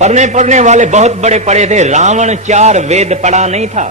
पढ़ने वाले बहुत बड़े पढ़े थे। रावण 4 वेद पढ़ा नहीं था,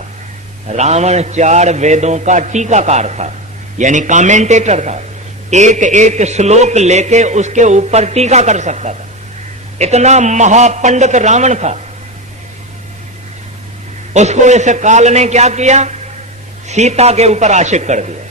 रावण 4 वेदों का टीकाकार था, यानी कमेंटेटर था। एक एक श्लोक लेके उसके ऊपर टीका कर सकता था। इतना महापंडित रावण था। उसको इस काल ने क्या किया, सीता के ऊपर आशिक कर दिया,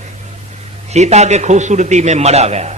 सीता के खूबसूरती में मरा गया।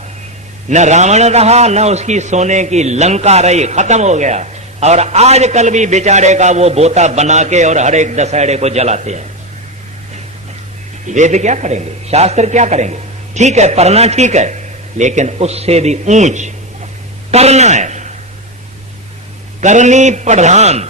न रावण रहा, न उसकी सोने की लंका रही, खत्म हो गया। और आजकल भी बेचारे का वो बोता बना के और हर एक दशहरे को जलाते हैं। वेद क्या करेंगे, शास्त्र क्या करेंगे? ठीक है, पढ़ना ठीक है, लेकिन उससे भी ऊंच करना है, करनी प्रधान।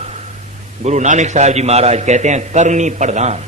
गुरु नानक साहब जी महाराज कहते हैं करनी प्रधान।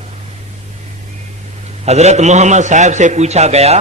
हजरत मोहम्मद साहब से पूछा गया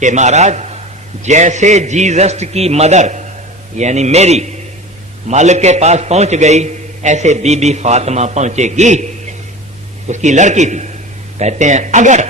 कि महाराज, जैसे जीसस की मदर यानी मेरी मालिक के पास पहुंच गई, ऐसे बीबी फातिमा पहुंचेगी। उसकी लड़की थी। कहते हैं अगर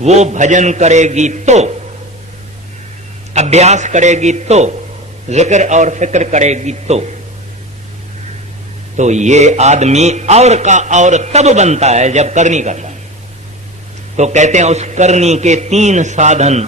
वो भजन करेगी तो, अभ्यास करेगी तो, जिक्र और फिक्र करेगी तो ये आदमी और का और तब बनता है जब करनी करता है। तो कहते हैं उस करनी के 3 साधन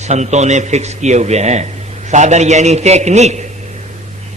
संतों ने फिक्स किए हुए हैं। साधन यानी टेक्निक।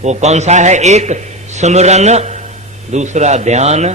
वो कौन सा है? एक सुमरन, दूसरा ध्यान,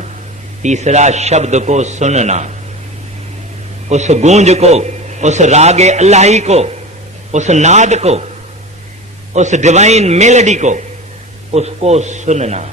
तीसरा शब्द को सुनना। उस गूंज को, उस रागे अल्लाही को, उस नाद को, उस डिवाइन मेलोडी को, उसको सुनना।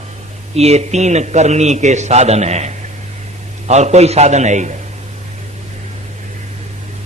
ये 3 करनी के साधन हैं और कोई साधन है ही नहीं।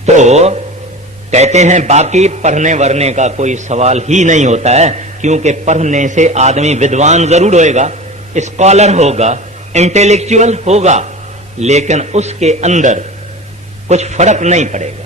तो कहते हैं बाकी पढ़ने वरने का कोई सवाल ही नहीं होता है, क्योंकि पढ़ने से आदमी विद्वान जरूर होएगा, स्कॉलर होगा, इंटेलेक्चुअल होगा, लेकिन उसके अंदर कुछ फर्क नहीं पड़ेगा।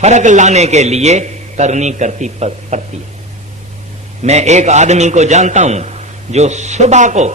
फर्क लाने के लिए करनी करती पड़ती है। मैं एक आदमी को जानता हूं जो सुबह को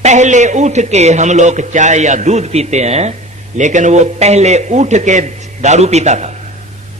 पहले उठ के, हम लोग चाय या दूध पीते हैं, लेकिन वो पहले उठ के दारू पीता था।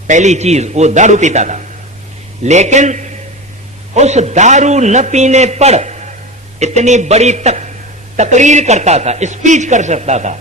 पहली चीज वो दारू पीता था, लेकिन उस दारू न पीने पर इतनी बड़ी तकरीर करता था, स्पीच कर सकता था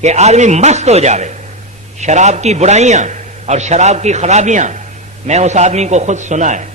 कि आदमी मस्त हो जावे। शराब की बुराइयां और शराब की खराबियां, मैं उस आदमी को खुद सुना है।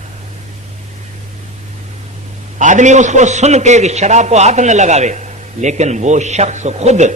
आदमी उसको सुन के शराब को हाथ न लगावे, लेकिन वो शख्स खुद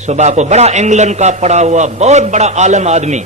सुबह को, बड़ा इंग्लैंड का पड़ा हुआ बहुत बड़ा आलम आदमी,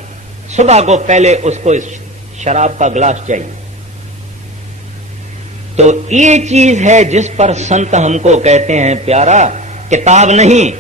सुबह को पहले उसको शराब का गिलास चाहिए। तो ये चीज है जिस पर संत हमको कहते हैं प्यारा, किताब नहीं,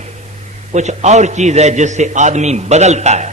कुछ और चीज है जिससे आदमी बदलता है।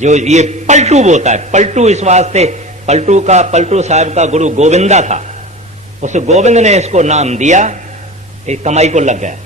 जो ये पलटू होता है, पलटू इस वास्ते, पलटू साहब का गुरु गोविंदा था, उस गोविंद ने इसको नाम दिया, एक कमाई को लग गया।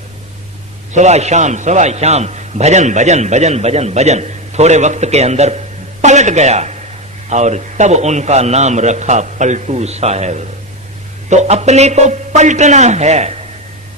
सुबह शाम भजन भजन भजन भजन भजन, थोड़े वक्त के अंदर पलट गया और तब उनका नाम रखा पलटू साहब। तो अपने को पलटना है,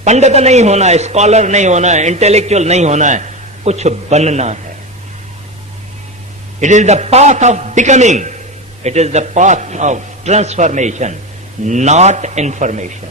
पंडित नहीं होना है, स्कॉलर नहीं होना है, इंटेलेक्चुअल नहीं होना है, कुछ बनना है। It is the path of becoming, it is the path of transformation, not information.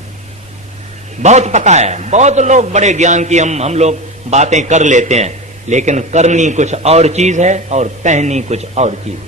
बहुत पता है, बहुत लोग बड़े ज्ञान की हम लोग बातें कर लेते हैं, लेकिन करनी कुछ और चीज है और कहनी कुछ और चीज है।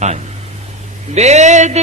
हाँ जी। वेद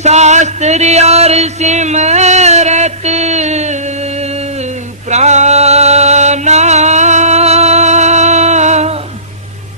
शास्त्र और सिमरत प्राणा,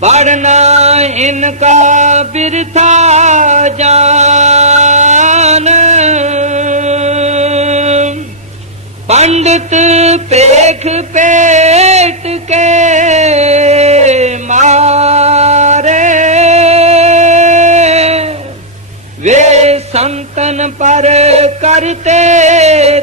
पढ़ना इनका बिरथा जान। पंडित पेख पेट के मारे, वे संतन पर करते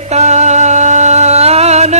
तान।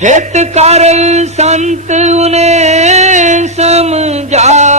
हित कर संत उन्हें समझावे,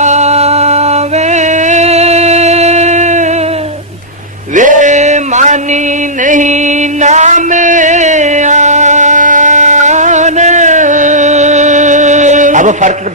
वे मानी नहीं नाम आन। अब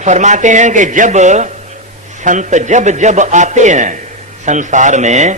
फरमाते हैं कि जब संत जब आते हैं संसार में,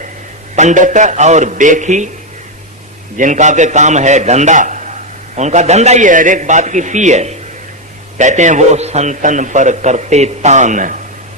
पंडित और बेखी जिनका के काम है धंधा, उनका धंधा ही है, एक बात की फी है। कहते हैं वो संतन पर करते तान,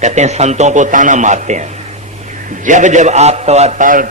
कहते हैं संतों को ताना मारते हैं। जब जब आप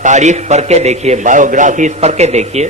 तारीख पढ़ के देखिए, बायोग्राफीज पढ़ के देखिए,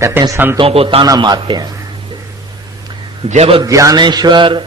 कहते हैं संतों को ताना मारते हैं। जब ज्ञानेश्वर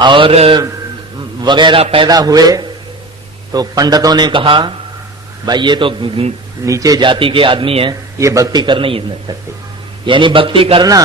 और वगैरह पैदा हुए तो पंडितों ने कहा भाई ये तो नीचे जाति के आदमी हैं, ये भक्ति कर नहीं सकते। यानी भक्ति करना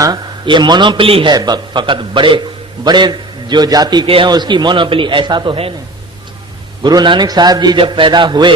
ये मोनोपली है, फकत बड़े बड़े जो जाति के हैं उसकी मोनोपली, ऐसा तो है नहीं। गुरु नानक साहब जी जब पैदा हुए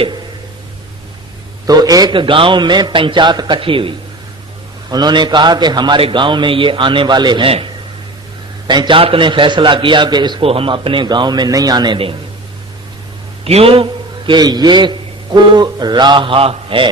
तो एक गांव में पंचायत इकट्ठी हुई। उन्होंने कहा कि हमारे गांव में ये आने वाले हैं। पंचायत ने फैसला किया कि इसको हम अपने गांव में नहीं आने देंगे। क्यों? कि ये को रहा है,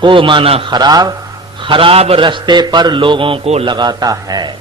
को माना खराब, खराब रास्ते पर लोगों को लगाता है।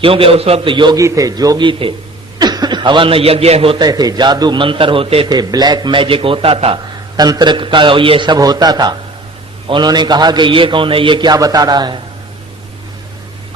क्योंकि उस वक्त योगी थे, जोगी थे, हवन यज्ञ होते थे, जादू मंत्र होते थे, ब्लैक मैजिक होता था, तंत्र का ये सब होता था। उन्होंने कहा कि ये कौन है, ये क्या बता रहा है।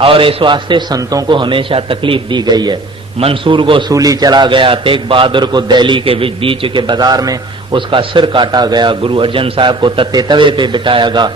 और इस वास्ते संतों को हमेशा तकलीफ दी गई है। मंसूर को सूली चला गया, तेग बहादुर को दिल्ली के बीच के बाजार में उसका सिर काटा गया, गुरु अर्जन साहब को तत्ते तवे पे बिठाया गया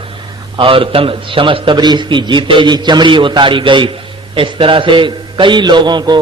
और शमस तबरीज की जीते जी चमड़ी उतारी गई। इस तरह से कई लोगों को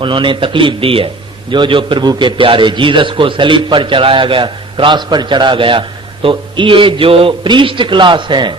उन्होंने तकलीफ दी है। जो जो प्रभु के प्यारे, जीसस को सलीब पर चढ़ाया गया, क्रॉस पर चढ़ा गया। तो ये जो प्रीस्ट क्लास हैं,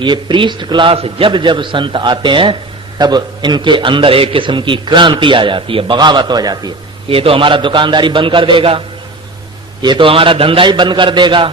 ये प्रीस्ट क्लास जब जब संत आते हैं तब इनके अंदर एक किस्म की क्रांति आ जाती है, बगावत हो जाती है। ये तो हमारा दुकानदारी बंद कर देगा, ये तो हमारा धंधा ही बंद कर देगा।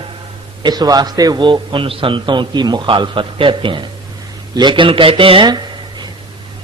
इस वास्ते वो उन संतों की मुखालफत कहते हैं। लेकिन कहते हैं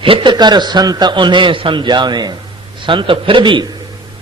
हित कर संत उन्हें समझावे। संत फिर भी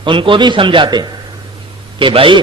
उनको भी समझाते हैं कि भाई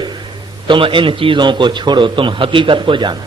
तुम इन चीजों को छोड़ो, तुम हकीकत को जानो।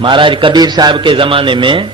महाराज कबीर साहब के जमाने में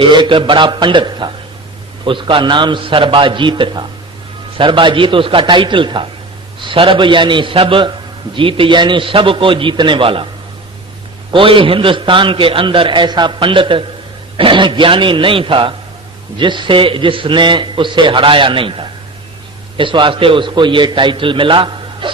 एक बड़ा पंडित था, उसका नाम सरबाजीत था। सरबाजीत उसका टाइटल था। सर्ब यानी सब, जीत यानी सब को जीतने वाला। कोई हिंदुस्तान के अंदर ऐसा पंडित ज्ञानी नहीं था जिसने उससे हराया नहीं था। इस वास्ते उसको ये टाइटल मिला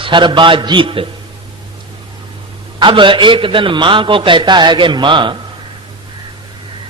सरबाजीत। अब एक दिन मां को कहता है कि मां,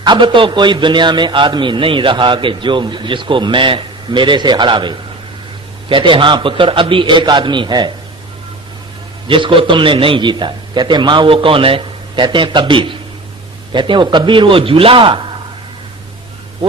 अब तो कोई दुनिया में आदमी नहीं रहा कि जिसको मैं मेरे से हरावे। कहते हाँ पुत्र, अभी एक आदमी है जिसको तुमने नहीं जीता। कहते मां वो कौन है? कहते हैं कबीर। कहते हैं वो कबीर, वो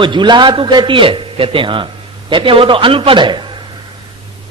जुलाहा तू कहती है? कहते हैं हाँ। कहते हैं वो तो अनपढ़ है,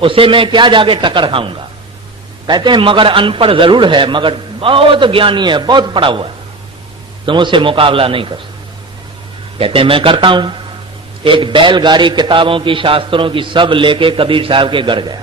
उसे मैं क्या जाके टक्कर खाऊंगा। कहते हैं मगर अनपढ़ जरूर है, मगर बहुत ज्ञानी है, बहुत पढ़ा हुआ है, तुम उससे मुकाबला नहीं कर सकते। कहते हैं मैं करता हूं। एक बैलगाड़ी किताबों की, शास्त्रों की सब लेके कबीर साहब के घर गया।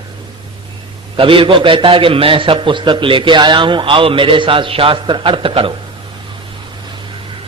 कबीर को कहता है कि मैं सब पुस्तक लेके आया हूं, आओ मेरे साथ शास्त्र अर्थ करो।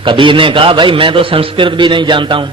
कबीर ने कहा भाई मैं तो संस्कृत भी नहीं जानता हूं,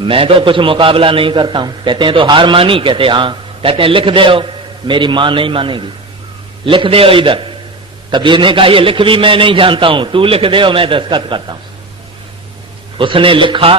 मैं तो कुछ मुकाबला नहीं करता हूं। कहते हैं तो हार मानी? कहते हाँ। कहते हैं लिख दे। मेरी मां नहीं मानेगी, लिख दे इधर। कबीर ने कहा ये लिख भी मैं नहीं जानता हूं, तू लिख दे, मैं दस्तखत करता हूं। उसने लिखा,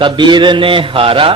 कबीर ने हारा,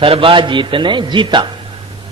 सरबाजीत ने जीता।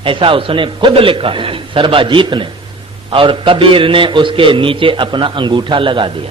ऐसा उसने खुद लिखा, सरबाजीत ने, और कबीर ने उसके नीचे अपना अंगूठा लगा दिया।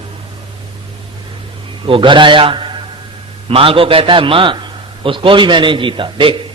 वो घर आया, मां को कहता है मां उसको भी मैंने जीता, देख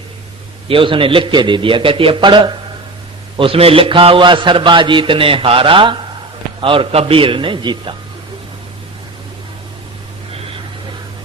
ये उसने लिख के दे दिया। कहती है पढ़। उसमें लिखा हुआ सरबाजीत ने हारा और कबीर ने जीता।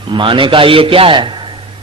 मां ने कहा ये क्या है?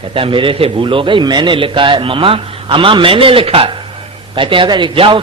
कहता है मेरे से भूल हो गई, मैंने लिखा है। मम्मा अम्मा मैंने लिखा है। कहते हैं अगर जाओ।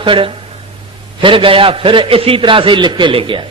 फिर गया, फिर इसी तरह से लिख के लेके आए।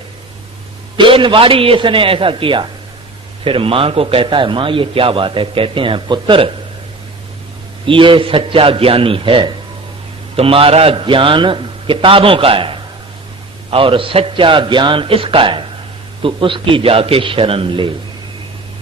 3 बारी इसने ऐसा किया। फिर मां को कहता है मां ये क्या बात है? कहते हैं पुत्र ये सच्चा ज्ञानी है, तुम्हारा ज्ञान किताबों का है और सच्चा ज्ञान इसका है, तू उसकी जाके शरण ले।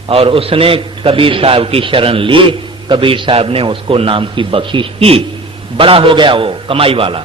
और उसने कबीर साहब की शरण ली। कबीर साहब ने उसको नाम की बख्शिश की, बड़ा हो गया वो कमाई वाला।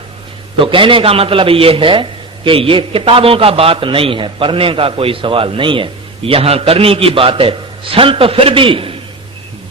तो कहने का मतलब ये है कि ये किताबों का बात नहीं है, पढ़ने का कोई सवाल नहीं है, यहां करने की बात है। संत फिर भी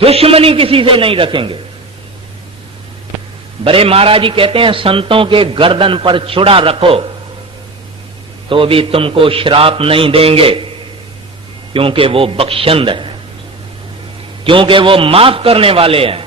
दुश्मनी किसी से नहीं रखेंगे। बड़े महाराज जी कहते हैं संतों के गर्दन पर छुड़ा रखो तो भी तुमको श्राप नहीं देंगे, क्योंकि वो बख्शंद है, क्योंकि वो माफ करने वाले हैं,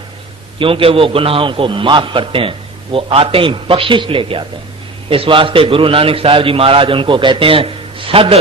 क्योंकि वो गुनाहों को माफ करते हैं। वो आते ही बख्शिश लेके आते हैं। इस वास्ते गुरु नानक साहब जी महाराज उनको कहते हैं सद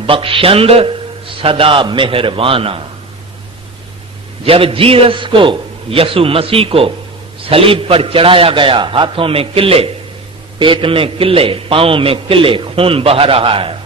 बख्शंद सदा मेहरबाना। जब जीसस को, यसु मसीह को सलीब पर चढ़ाया गया, हाथों में किल्ले, पेट में किल्ले, पांव में किल्ले, खून बह रहा है,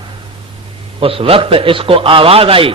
उस वक्त इसको आवाज आई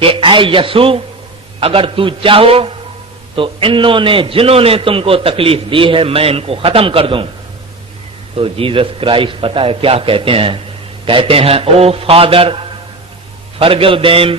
कि ऐ यसु, अगर तू चाहो तो इन्होंने जिन्होंने तुमको तकलीफ दी है मैं इनको खत्म कर दूं। तो जीसस क्राइस्ट पता है क्या कहते हैं? कहते हैं O father forgive them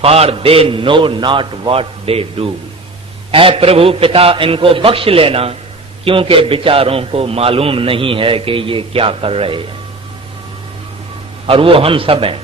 for they know not what they do. ऐ प्रभु पिता, इनको बख्श लेना क्योंकि बेचारों को मालूम नहीं है कि ये क्या कर रहे हैं। और वो हम सब हैं।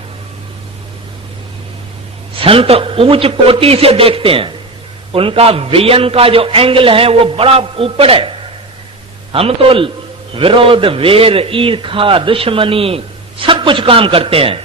संत उच्च कोटि से देखते हैं, उनका वियन का जो एंगल है वो बड़ा ऊपर है। हम तो विरोध, वेर, ईर्खा, दुश्मनी सब कुछ काम करते हैं।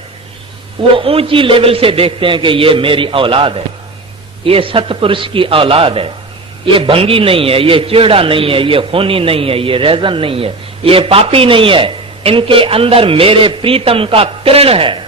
वो ऊंची लेवल से देखते हैं कि ये मेरी औलाद है, ये सतपुरुष की औलाद है, ये भंगी नहीं है, ये चिड़ा नहीं है, ये खूनी नहीं है, ये रेजन नहीं है, ये पापी नहीं है। इनके अंदर मेरे प्रीतम का किरण है,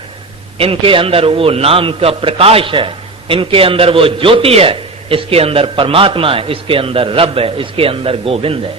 इनके अंदर वो नाम का प्रकाश है, इनके अंदर वो ज्योति है, इसके अंदर परमात्मा है, इसके अंदर रब है, इसके अंदर गोविंद है।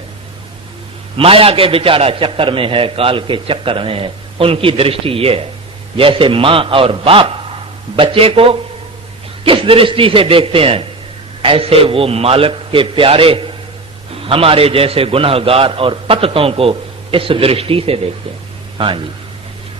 माया के बिचारा चक्कर में है, काल के चक्कर में है। उनकी दृष्टि ये है, जैसे माँ और बाप बच्चे को किस दृष्टि से देखते हैं, ऐसे वो मालिक के प्यारे हमारे जैसे गुनहगार और पतितों को इस दृष्टि से देखते हैं। हाँ जी,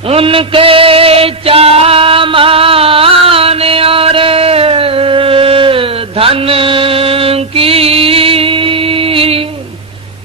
उनके चामान और धन की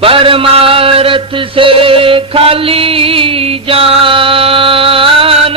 परमार्थ से खाली जान,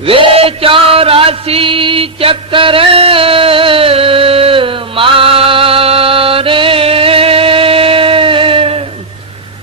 वे 84 चक्कर मारे,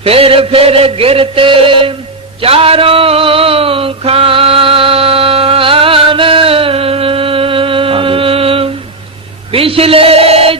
फिर गिरते चारों खान। पिछले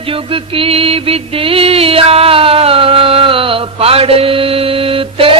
युग की विद्या पढ़ते,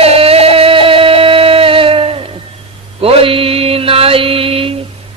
कोई नाई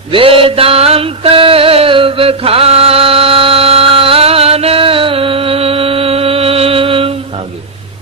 वेदांत बखान,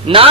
ना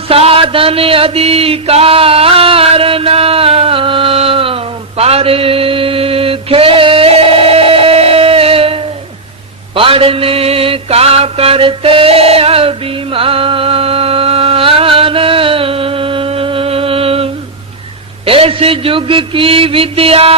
साधन अधिकार ना परखे, पढ़ने का करते अभिमान। इस युग की विद्या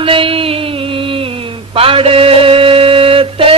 नहीं पढ़ते,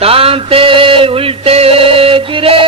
तांते उल्टे गिरे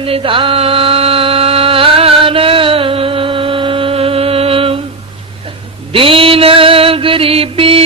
निदान। दीन गरीबी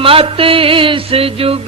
मत इस युग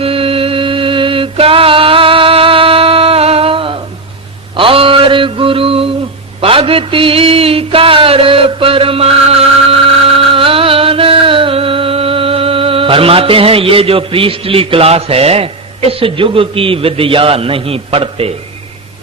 का, और गुरु भक्ति कर परमान। फरमाते हैं ये जो प्रीस्टली क्लास है इस युग की विद्या नहीं पढ़ते।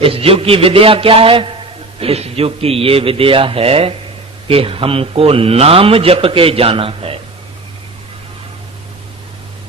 इस युग की विद्या क्या है? इस युग की ये विद्या है कि हमको नाम जप के जाना है।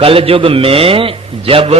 कल युग में जब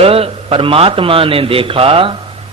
परमात्मा ने देखा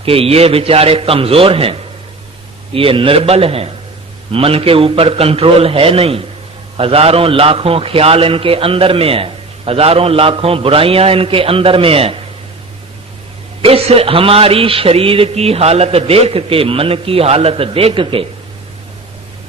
कि ये बेचारे कमजोर हैं, ये निर्बल हैं, मन के ऊपर कंट्रोल है नहीं, हजारों लाखों ख्याल इनके अंदर में है, हजारों लाखों बुराइयां इनके अंदर में है, इस हमारी शरीर की हालत देख के, मन की हालत देख के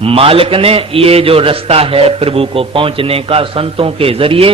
मालिक ने ये जो रास्ता है प्रभु को पहुंचने का संतों के जरिए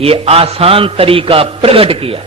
ये आसान तरीका प्रकट किया।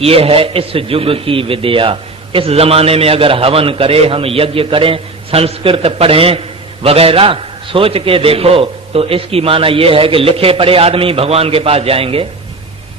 ये है इस युग की विद्या। इस जमाने में अगर हवन करें, हम यज्ञ करें, संस्कृत पढ़ें वगैरह, सोच के देखो तो इसकी माना यह है कि लिखे पढ़े आदमी भगवान के पास जाएंगे,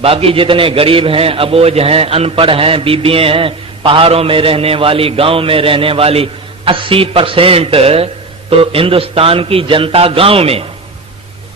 बाकी जितने गरीब हैं, अबोझ हैं, अनपढ़ हैं, बीबियां हैं, पहाड़ों में रहने वाली, गांव में रहने वाली 80% तो हिंदुस्तान की जनता गांव में है,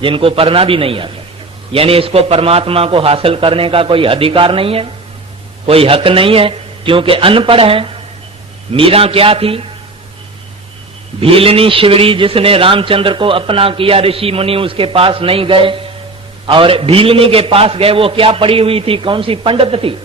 जिनको पढ़ना भी नहीं आता। यानी इसको परमात्मा को हासिल करने का कोई अधिकार नहीं है, कोई हक नहीं है, क्योंकि अनपढ़ है। मीरा क्या थी? भीलनी शिवड़ी, जिसने रामचंद्र को अपना किया, ऋषि मुनि उसके पास नहीं गए, और भीलनी के पास गए, वो क्या पड़ी हुई थी? कौन सी पंडित थी?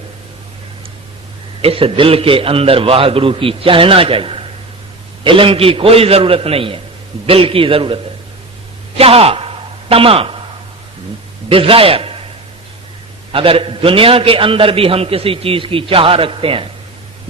इस दिल के अंदर वाहगुरु की चाहना चाहिए। इल्म की कोई जरूरत नहीं है, दिल की जरूरत है। चाह, तमा, डिजायर। अगर दुनिया के अंदर भी हम किसी चीज की चाह रखते हैं,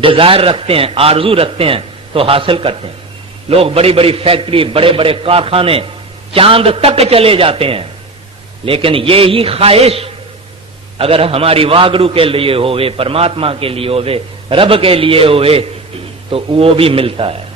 डिजायर रखते हैं, आरजू रखते हैं, तो हासिल करते हैं। लोग बड़ी बड़ी फैक्ट्री, बड़े बड़े कारखाने, चांद तक चले जाते हैं, लेकिन ये ही ख्वाहिश अगर हमारी वाहगुरु के लिए होवे, परमात्मा के लिए होवे, रब के लिए होवे, तो वो भी मिलता है।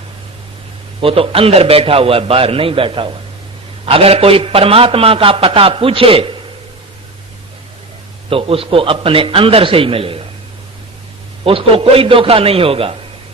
वो तो अंदर बैठा हुआ है, बाहर नहीं बैठा हुआ। अगर कोई परमात्मा का पता पूछे तो उसको अपने अंदर से ही मिलेगा, उसको कोई धोखा नहीं होगा।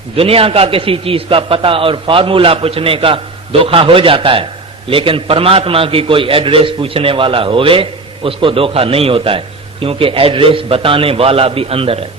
दुनिया का किसी चीज का पता और फार्मूला पूछने का धोखा हो जाता है, लेकिन परमात्मा की कोई एड्रेस पूछने वाला होवे, उसको धोखा नहीं होता है, क्योंकि एड्रेस बताने वाला भी अंदर है।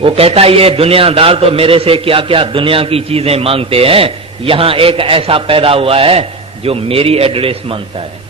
वो कहता है ये दुनियादार तो मेरे से क्या क्या दुनिया की चीजें मांगते हैं, यहां एक ऐसा पैदा हुआ है जो मेरी एड्रेस मांगता है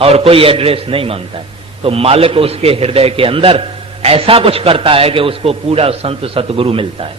और कोई एड्रेस नहीं मांगता है। तो मालिक उसके हृदय के अंदर ऐसा कुछ करता है कि उसको पूरा संत सतगुरु मिलता है।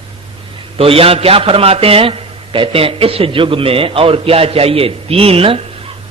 तो यहां क्या फरमाते हैं? कहते हैं इस युग में और क्या चाहिए? दीन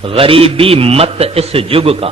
गरीबी मत इस युग का।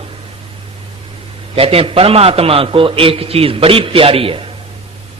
कहते हैं परमात्मा को एक चीज बड़ी प्यारी है,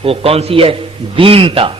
वो कौन सी है? दीनता,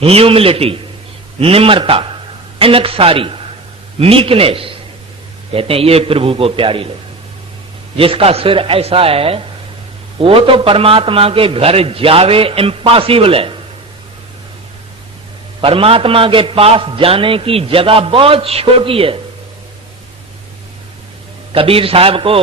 ह्यूमिलिटी, निम्रता, इनकसारी, मीकनेस। कहते हैं ये प्रभु को प्यारी लगती। जिसका सिर ऐसा है वो तो परमात्मा के घर जावे इम्पॉसिबल है। परमात्मा के पास जाने की जगह बहुत छोटी है। कबीर साहब को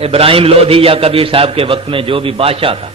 इब्राहिम लोधी या कबीर साहब के वक्त में जो भी बादशाह था,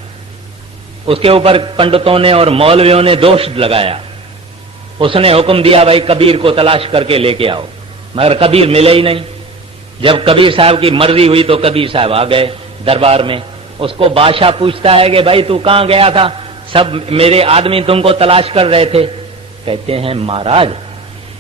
उसके ऊपर पंडितों ने और मौलवियों ने दोष लगाया। उसने हुक्म दिया भाई कबीर को तलाश करके लेके आओ, मगर कबीर मिले ही नहीं। जब कबीर साहब की मर्जी हुई तो कबीर साहब आ गए दरबार में। उसको बादशाह पूछता है कि भाई तू कहां गया था? सब मेरे आदमी तुमको तलाश कर रहे थे। कहते हैं महाराज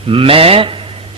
मैं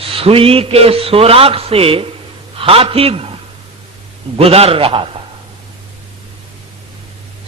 सुई के सुराख से हाथी गुजर रहा था,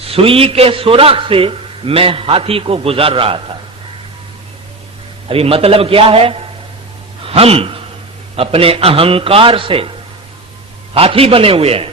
सुई के सुराख से मैं हाथी को गुजर रहा था। अभी मतलब क्या है? हम अपने अहंकार से हाथी बने हुए हैं।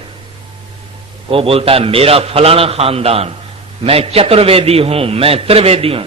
वो बोलता है मेरा फलाना खानदान, मैं चतुर्वेदी हूं, मैं त्रिवेदी हूं।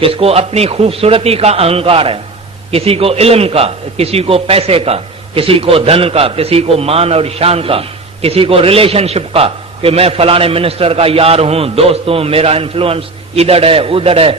किसको अपनी खूबसूरती का अहंकार है, किसी को इल्म का, किसी को पैसे का, किसी को धन का, किसी को मान और शान का, किसी को रिलेशनशिप का, कि मैं फलाने मिनिस्टर का यार हूं, दोस्त हूं, मेरा इन्फ्लुएंस इधर है उधर है।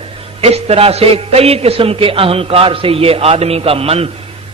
इस तरह से कई किस्म के अहंकार से ये आदमी का मन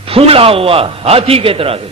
फूला हुआ हाथी के तरह से।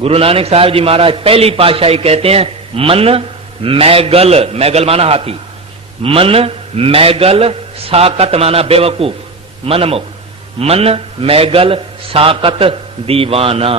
गुरु नानक साहब जी महाराज पहली पातशाही कहते हैं मन मैगल, मैगल माना हाथी, मन मैगल साकत माना बेवकूफ, मनमुख, मन मैगल साकत दीवाना।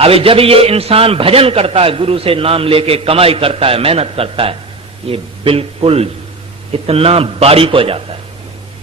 अभी जब ये इंसान भजन करता है, गुरु से नाम लेके कमाई करता है, मेहनत करता है, ये बिल्कुल इतना बारीक हो जाता है,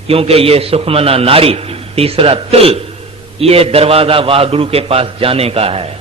क्योंकि ये सुखमना नारी, तीसरा तिल, ये दरवाजा वाहगुरु के पास जाने का है।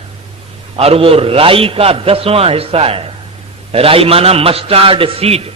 और वो राई का 10वां हिस्सा है। राई माना मस्टर्ड सीड,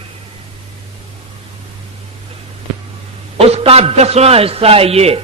उसका 10वां हिस्सा है ये।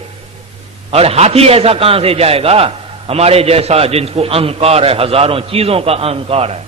और हाथी ऐसा कहां से जाएगा? हमारे जैसा जिनको अहंकार है, हजारों चीजों का अहंकार है,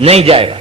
नहीं जाएगा।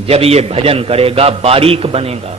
जब ये भजन करेगा बारीक बनेगा,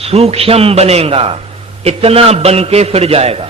सूक्ष्म बनेगा, इतना बन के फिर जाएगा।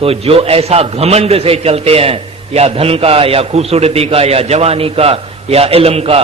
तो जो ऐसा घमंड से चलते हैं, या धन का, या खूबसूरती का, या जवानी का, या इल्म का,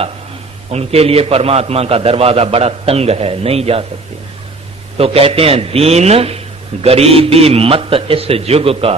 उनके लिए परमात्मा का दरवाजा बड़ा तंग है, नहीं जा सकते। तो कहते हैं दीन गरीबी मत इस युग का,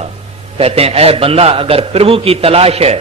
कहते हैं ऐ बंदा, अगर प्रभु की तलाश है,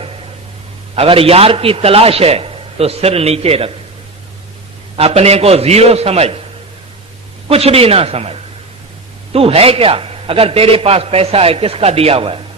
अगर यार की तलाश है, तो सिर नीचे रख, अपने को जीरो समझ, कुछ भी ना समझ। तू है क्या? अगर तेरे पास पैसा है, किसका दिया हुआ है?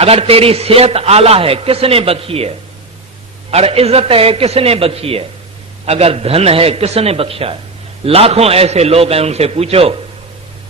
अगर तेरी सेहत आला है, किसने बख्शी है? और इज्जत है, किसने बख्शी है? अगर धन है, किसने बख्शा है? लाखों ऐसे लोग हैं, उनसे पूछो,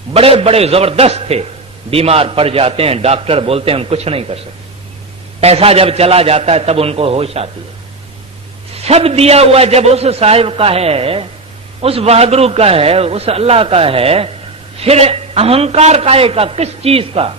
बड़े बड़े जबरदस्त थे, बीमार पड़ जाते हैं, डॉक्टर बोलते हैं हम कुछ नहीं कर सकते। पैसा जब चला जाता है तब उनको होश आती है। सब दिया हुआ जब उस साहिब का है, उस बहादुर का है, उस अल्लाह का है, फिर अहंकार काहे का? किस चीज का?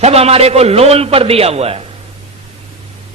सब हमारे को लोन पर दिया हुआ है,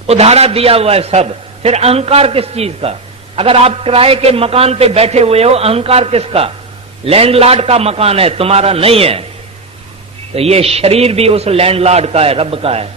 उधारा दिया हुआ है सब, फिर अहंकार किस चीज का? अगर आप किराए के मकान पे बैठे हुए हो, अहंकार किसका? लैंडलॉर्ड का मकान है, तुम्हारा नहीं है। तो ये शरीर भी उस लैंडलॉर्ड का है, रब का है।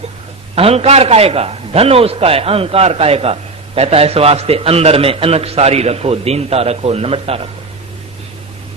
अहंकार काहे का? धन उसका है, अहंकार काहे का? कहता है इस वास्ते अंदर में अनकसारी रखो, दीनता रखो, नम्रता रखो।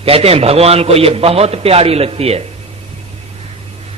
कहते हैं भगवान को ये बहुत प्यारी लगती है।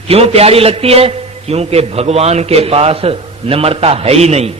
क्यों प्यारी लगती है? क्योंकि भगवान के पास नम्रता है ही नहीं।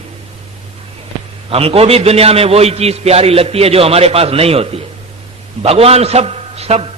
हमको भी दुनिया में वही चीज प्यारी लगती है जो हमारे पास नहीं होती है। भगवान सब सब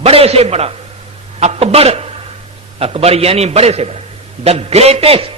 बड़े से बड़ा, अकबर, अकबर यानी बड़े से बड़ा, द ग्रेटेस्ट,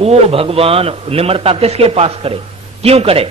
वो भगवान निम्रता किसके पास करे? क्यों करे?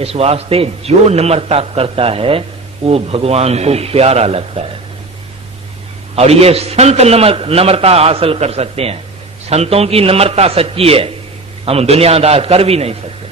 इस वास्ते जो निम्रता करता है वो भगवान को प्यारा लगता है। और ये संत नम्रता हासिल कर सकते हैं। संतों की नम्रता सच्ची है, हम दुनियादार कर भी नहीं सकते।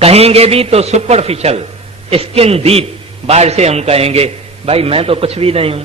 कहेंगे भी तो सुपरफिशियल, स्किन डीप, बाहर से हम कहेंगे भाई मैं तो कुछ भी नहीं हूं,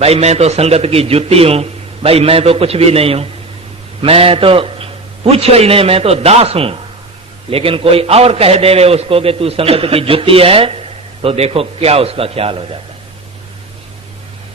भाई मैं तो संगत की जूती हूं, भाई मैं तो कुछ भी नहीं हूं, मैं तो पूछो ही नहीं, मैं तो दास हूं। लेकिन कोई और कह देवे उसको कि तू संगत की जूती है, तो देखो क्या उसका ख्याल हो जाता है।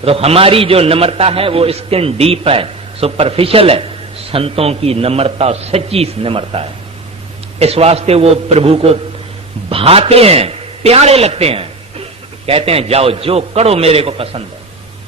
तो हमारी जो नम्रता है वो स्किन डीप है, सुपरफिशियल है। संतों की नम्रता सच्ची नम्रता है। इस वास्ते वो प्रभु को भाते हैं, प्यारे लगते हैं। कहते हैं जाओ जो करो मेरे को पसंद है,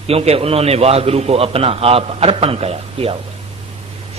क्योंकि उन्होंने वाहगुरु को अपना आप अर्पण किया हुआ।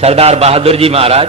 सरदार बहादुर जी महाराज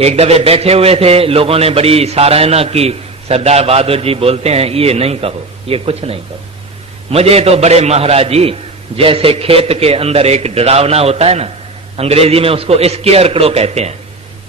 एक दफे बैठे हुए थे, लोगों ने बड़ी सराहना की। सरदार बहादुर जी बोलते हैं ये नहीं कहो, ये कुछ नहीं कहो, मुझे तो बड़े महाराज जी, जैसे खेत के अंदर एक डरावना होता है ना, अंग्रेजी में उसको स्केयर करो कहते हैं।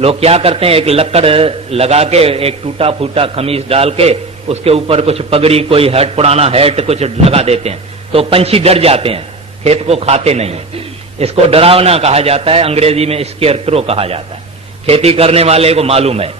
लोग क्या करते हैं, एक लकड़ लगा के, एक टूटा फूटा खमीस डाल के, उसके ऊपर कुछ पगड़ी, कोई हैट, पुराना हैट कुछ लगा देते हैं, तो पंछी डर जाते हैं, खेत को खाते नहीं है। इसको डरावना कहा जाता है, अंग्रेजी में स्केयर करो कहा जाता है। खेती करने वाले को मालूम है।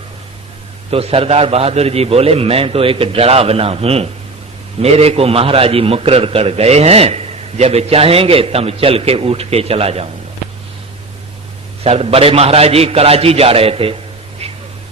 तो सरदार बहादुर जी बोले मैं तो एक डरावना हूं, मेरे को महाराज जी मुकर्रर कर गए हैं, जब चाहेंगे तब चल के उठ के चला जाऊंगा। सर बड़े महाराज जी कराची जा रहे थे,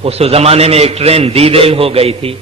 उस जमाने में एक ट्रेन डीरेल हो गई थी,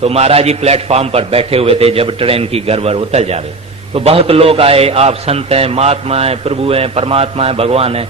तो महाराज जी प्लेटफॉर्म पर बैठे हुए थे। जब ट्रेन की गड़बड़ उतर जा रही तो बहुत लोग आए, आप संत हैं, महात्मा हैं, प्रभु हैं, परमात्मा है, भगवान है।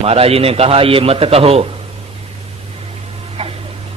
महाराज जी ने कहा ये मत कहो,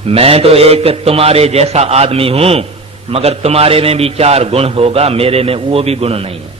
मैं तो एक तुम्हारे जैसा आदमी हूं, मगर तुम्हारे में भी 4 गुण होगा, मेरे में वो भी गुण नहीं है।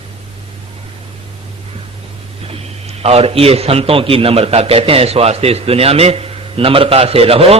और ये संतों की नम्रता कहते हैं। इस वास्ते इस दुनिया में नम्रता से रहो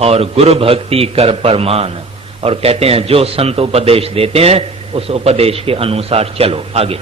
और गुरु भक्ति कर परमान। और कहते हैं जो संत उपदेश देते हैं उस उपदेश के अनुसार चलो। आगे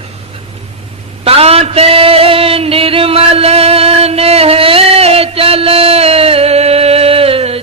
ताते निर्मल नेह चले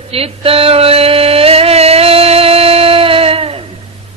चित हुए,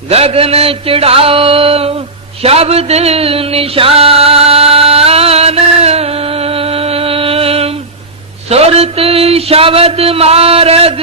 गगन चढ़ाओ शब्द निशान, सुरत शब्द मार्ग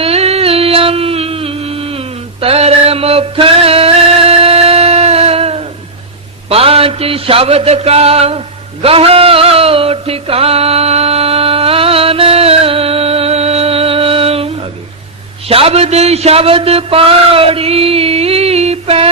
अंतर मुख, 5 शब्द का गहो ठिकान, शब्द शब्द पौड़ी पे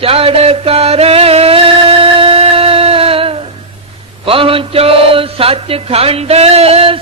चढ़ कर पहुंचो सचखंड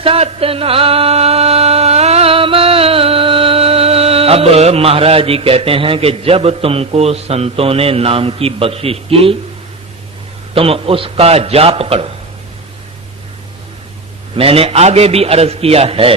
सतनाम। अब महाराज जी कहते हैं कि जब तुमको संतों ने नाम की बख्शिश की, तुम उसका जाप करो। मैंने आगे भी अर्ज किया है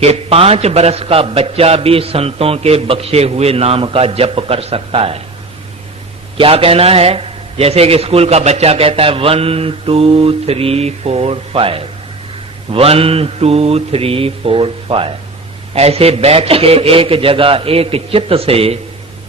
कि 5 बरस का बच्चा भी संतों के बख्शे हुए नाम का जप कर सकता है। क्या कहना है? जैसे कि स्कूल का बच्चा कहता है 1 2 3 4 5, 1 2 3 4 5, ऐसे बैठ के एक जगह एक चित्त से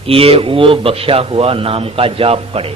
ये वो बख्शा हुआ नाम का जाप करे।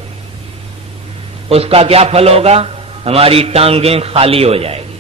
उसका क्या फल होगा? हमारी टांगें खाली हो जाएगी।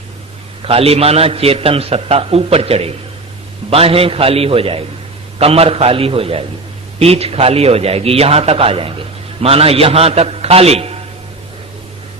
खाली माना चेतन सत्ता ऊपर चढ़ेगी, बाहें खाली हो जाएगी, कमर खाली हो जाएगी, पीठ खाली हो जाएगी, यहां तक आ जाएंगे। माना यहां तक खाली,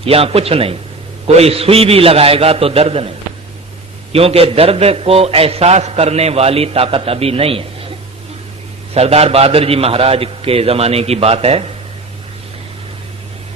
यहां कुछ नहीं। कोई सुई भी लगाएगा तो दर्द नहीं, क्योंकि दर्द को एहसास करने वाली ताकत अभी नहीं है। सरदार बहादुर जी महाराज के जमाने की बात है,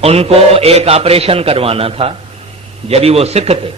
उनको एक ऑपरेशन करवाना था। जब भी वो सिख थे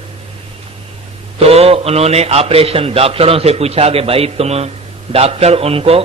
तो उन्होंने ऑपरेशन, डॉक्टरों से पूछा कि भाई तुम डॉक्टर उनको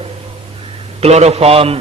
क्लोरोफॉर्म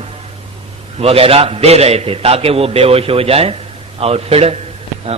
वगैरह दे रहे थे ताकि वो बेहोश हो जाएं और फिर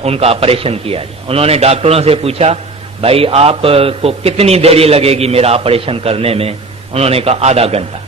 उनका ऑपरेशन किया जाए। उन्होंने डॉक्टरों से पूछा भाई आपको कितनी देरी लगेगी मेरा ऑपरेशन करने में? उन्होंने कहा आधा घंटा।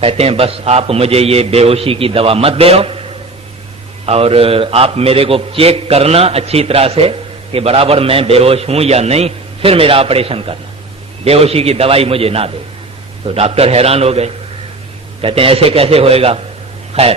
कहते हैं बस आप मुझे ये बेहोशी की दवा मत दो और आप मेरे को चेक करना अच्छी तरह से कि बराबर मैं बेहोश हूं या नहीं, फिर मेरा ऑपरेशन करना, बेहोशी की दवाई मुझे ना दो। तो डॉक्टर हैरान हो गए, कहते हैं ऐसे कैसे होएगा? खैर,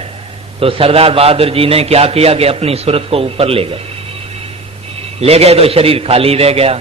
तो सरदार बहादुर जी ने क्या किया कि अपनी सूरत को ऊपर ले गए तो शरीर खाली रह गया।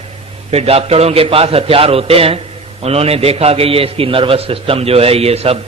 फिर डॉक्टरों के पास हथियार होते हैं, उन्होंने देखा कि ये इसकी नर्वस सिस्टम जो है ये सब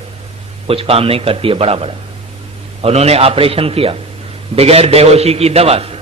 कुछ काम नहीं करती है बड़ा बड़ा। उन्होंने ऑपरेशन किया बगैर बेहोशी की दवा से,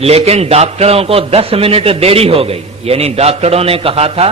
लेकिन डॉक्टरों को 10 मिनट देरी हो गई। यानी डॉक्टरों ने कहा था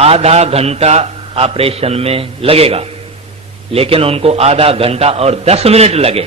आधा घंटा ऑपरेशन में लगेगा, लेकिन उनको आधा घंटा और 10 मिनट लगे।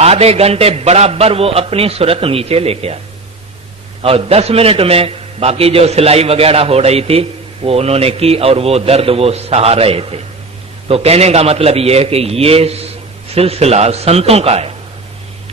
आधे घंटे बराबर वो अपनी सूरत नीचे लेके आए और 10 मिनट में बाकी जो सिलाई वगैरह हो रही थी वो उन्होंने की और वो दर्द वो सहा रहे थे। तो कहने का मतलब ये है कि ये सिलसिला संतों का है।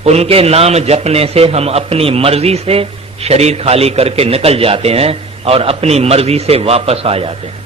उनके नाम जपने से हम अपनी मर्जी से शरीर खाली करके निकल जाते हैं और अपनी मर्जी से वापस आ जाते हैं,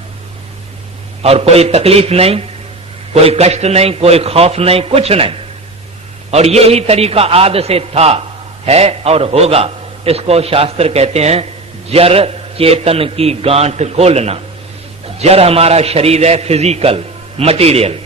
और कोई तकलीफ नहीं, कोई कष्ट नहीं, कोई खौफ नहीं, कुछ नहीं। और यही तरीका आद से था, है और होगा। इसको शास्त्र कहते हैं जड़ चेतन की गांठ खोलना। जड़ हमारा शरीर है, फिजिकल मटेरियल।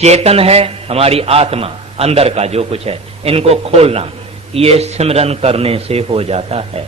चेतन है हमारी आत्मा, अंदर का जो कुछ है, इनको खोलना, ये सिमरन करने से हो जाता है।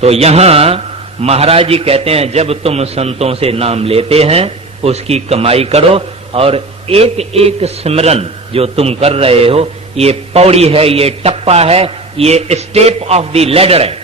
तो यहां महाराज जी कहते हैं जब तुम संतों से नाम लेते हैं उसकी कमाई करो, और एक एक सिमरन जो तुम कर रहे हो ये पौड़ी है, ये टप्पा है, ये स्टेप ऑफ द लैडर है।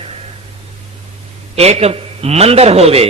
एक मंदिर होवे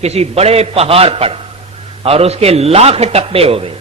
किसी बड़े पहाड़ पर और उसके लाख टप्पे होवे,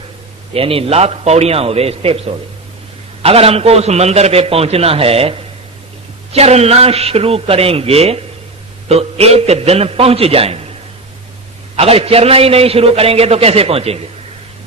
यानी लाख पौड़ियां होवे, स्टेप्स होवे। अगर हमको उस मंदिर पे पहुंचना है, चढ़ना शुरू करेंगे तो एक दिन पहुंच जाएंगे। अगर चढ़ना ही नहीं शुरू करेंगे तो कैसे पहुंचेंगे?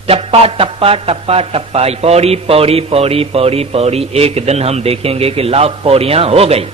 टप्पा टप्पा टप्पा टप्पा, पौड़ी पौड़ी पौड़ी पौड़ी पौड़ी, एक दिन हम देखेंगे कि लाख पौड़ियां हो गई।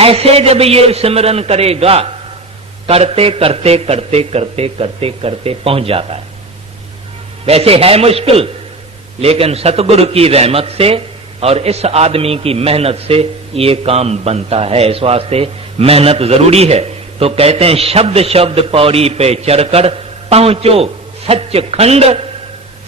ऐसे जब ये सिमरन करेगा, करते करते करते करते करते करते पहुंच जाता है। वैसे है मुश्किल, लेकिन सतगुरु की रहमत से और इस आदमी की मेहनत से ये काम बनता है। इस वास्ते मेहनत जरूरी है। तो कहते हैं शब्द शब्द पौड़ी पे चढ़कर पहुंचो सच्चखंड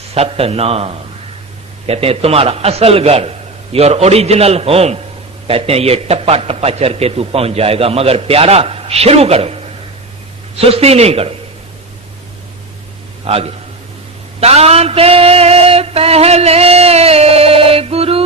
सतनाम। कहते हैं तुम्हारा असल घर, योर ओरिजिनल होम, कहते हैं ये टप्पा टप्पा चढ़ के तू पहुंच जाएगा। मगर प्यारा शुरू करो, सुस्ती नहीं करो। आगे तांते पहले गुरु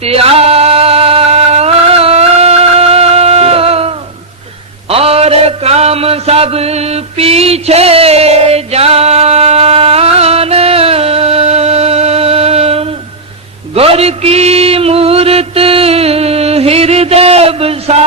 त्याग और काम सब पीछे जान, गुर की मूर्त हृदय बसा,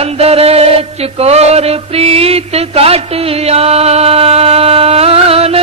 चंदर चकोर प्रीत काट आन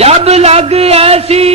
जब लग ऐसी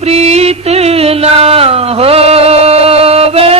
प्रीत ना होवे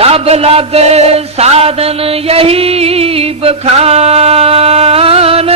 तब लग साधन यही बखान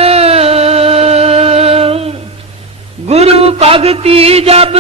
गुरु भक्ति जब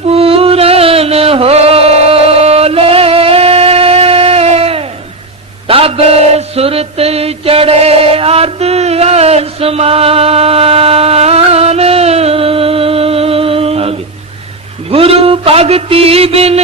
पूरन हो ले तब सुरत चढ़े अर्ध आसमान गुरु भक्ति बिन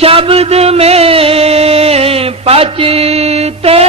शब्द में पचते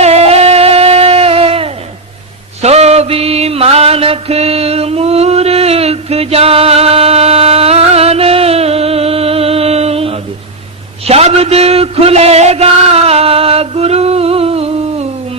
सो भी मानक मूर्ख जान शब्द खुलेगा गुरु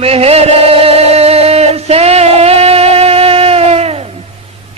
मेरे से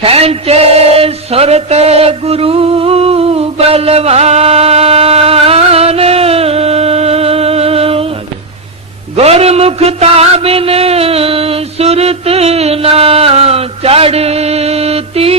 खेंचे सुरत गुरु बलवान गुरमुखता बिन सुरत ना चढ़ती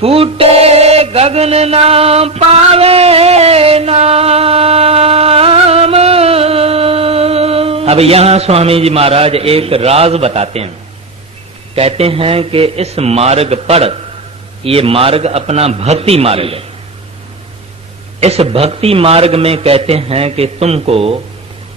फूटे गगन ना पावे नाम। अब यहाँ स्वामी जी महाराज एक राज बताते हैं। कहते हैं कि इस मार्ग पर, ये मार्ग अपना भक्ति मार्ग है, इस भक्ति मार्ग में कहते हैं कि तुमको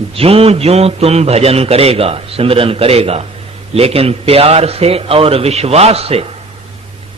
ज्यों ज्यों तुम भजन करेगा, सिमरन करेगा, लेकिन प्यार से और विश्वास से,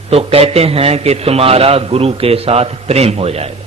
तो कहते हैं कि तुम्हारा गुरु के साथ प्रेम हो जाएगा।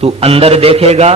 तू अंदर देखेगा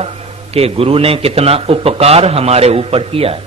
कि गुरु ने कितना उपकार हमारे ऊपर किया है।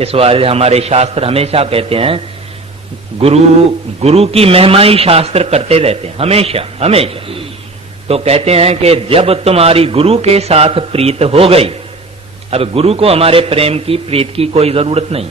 इस वाले हमारे शास्त्र हमेशा कहते हैं, गुरु की महिमा ही शास्त्र करते रहते हैं, हमेशा हमेशा। तो कहते हैं कि जब तुम्हारी गुरु के साथ प्रीत हो गई, अब गुरु को हमारे प्रेम की प्रीत की कोई जरूरत नहीं,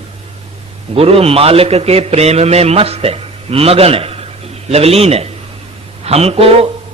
गुरु मालिक के प्रेम में मस्त है, मगन है, लवलीन है। हमको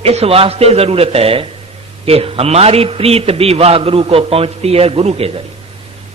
इस वास्ते जरूरत है कि हमारी प्रीत भी वह गुरु को पहुंचती है गुरु के जरिए।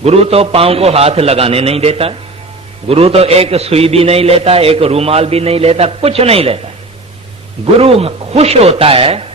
गुरु तो पांव को हाथ लगाने नहीं देता, गुरु तो एक सुई भी नहीं लेता, एक रूमाल भी नहीं लेता, कुछ नहीं लेता। गुरु खुश होता है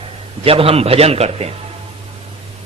जब हम भजन करते हैं,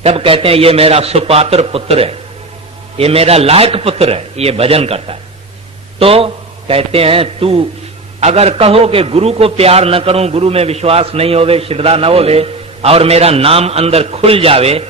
तब कहते हैं ये मेरा सुपात्र पुत्र है, ये मेरा लायक पुत्र है, ये भजन करता है। तो कहते हैं तू अगर कहो कि गुरु को प्यार न करूं, गुरु में विश्वास नहीं होवे, श्रद्धा न होवे और मेरा नाम अंदर खुल जावे,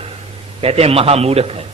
कहते हैं महामूर्ख है।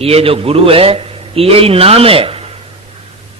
ये जो गुरु है यही नाम है,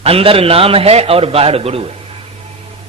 अंदर नाम है और बाहर गुरु है,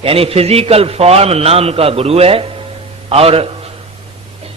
यानी फिजिकल फॉर्म नाम का गुरु है और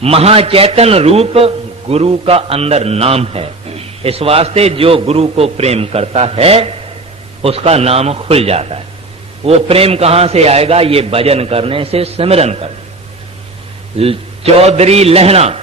महाचैतन रूप गुरु का अंदर नाम है। इस वास्ते जो गुरु को प्रेम करता है उसका नाम खुल जाता है। वो प्रेम कहां से आएगा? ये भजन करने से, सिमरन करने। चौधरी लहना,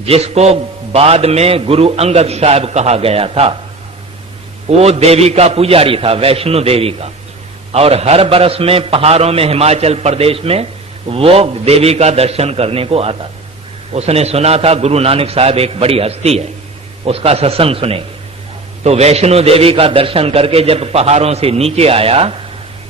जिसको बाद में गुरु अंगद साहब कहा गया था, वो देवी का पुजारी था, वैष्णो देवी का, और हर बरस में पहाड़ों में हिमाचल प्रदेश में वो देवी का दर्शन करने को आता था। उसने सुना था गुरु नानक साहब एक बड़ी हस्ती है, उसका सत्संग सुनेंगे। तो वैष्णो देवी का दर्शन करके जब पहाड़ों से नीचे आया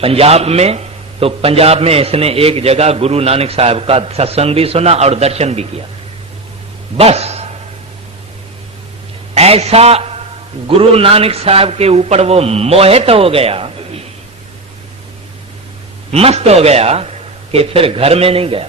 पंजाब में, तो पंजाब में इसने एक जगह गुरु नानक साहब का सत्संग भी सुना और दर्शन भी किया। बस ऐसा गुरु नानक साहब के ऊपर वो मोहित हो गया, मस्त हो गया कि फिर घर में नहीं गया,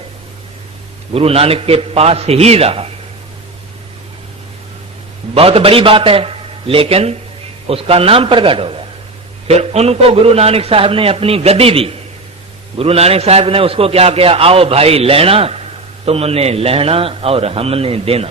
गुरु नानक के पास ही रहा। बहुत बड़ी बात है, लेकिन उसका नाम प्रकट हो गया। फिर उनको गुरु नानक साहब ने अपनी गद्दी दी। गुरु नानक साहब ने उसको क्या किया? आओ भाई लेना, तुमने लेना और हमने देना।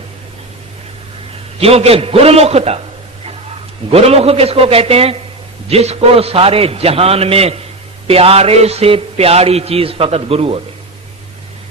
क्योंकि गुरुमुख था। गुरुमुख किसको कहते हैं? जिसको सारे जहान में प्यारे से प्यारी चीज फकत गुरु होते,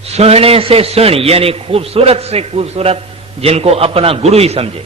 सुनने से सुन, यानी खूबसूरत से खूबसूरत, जिनको अपना गुरु ही समझे,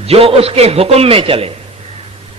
जो उसके हुक्म में चले,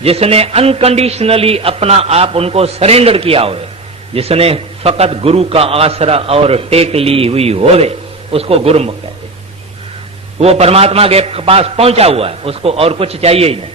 जिसने अनकंडीशनली अपना आप उनको सरेंडर किया हुए, जिसने फकत गुरु का आसरा और टेक ली हुई होवे, उसको गुरुमुख कहते हैं। वो परमात्मा के पास पहुंचा हुआ है, उसको और कुछ चाहिए ही नहीं।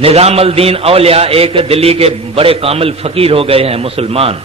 निजामुद्दीन औलिया एक दिल्ली के बड़े कामिल फकीर हो गए हैं मुसलमान।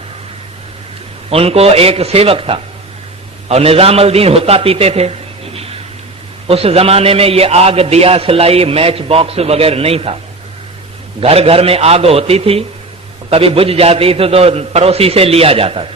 उनको एक सेवक था और निजामुद्दीन हुक्का पीते थे। उस जमाने में ये आग, दिया, सलाई, मैच बॉक्स वगैरह नहीं था। घर घर में आग होती थी, कभी बुझ जाती थी तो पड़ोसी से लिया जाता था।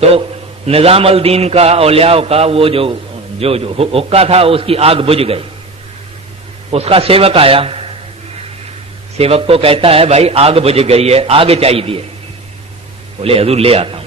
तो निजामुद्दीन का, औलियाओं का वो जो हुक्का था, उसकी आग बुझ गई। उसका सेवक आया, सेवक को कहता है भाई आग बुझ गई है, आग चाहिए। बोले हजूर ले आता हूं।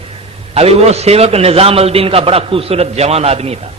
अभी वो सेवक निजामुद्दीन का बड़ा खूबसूरत जवान आदमी था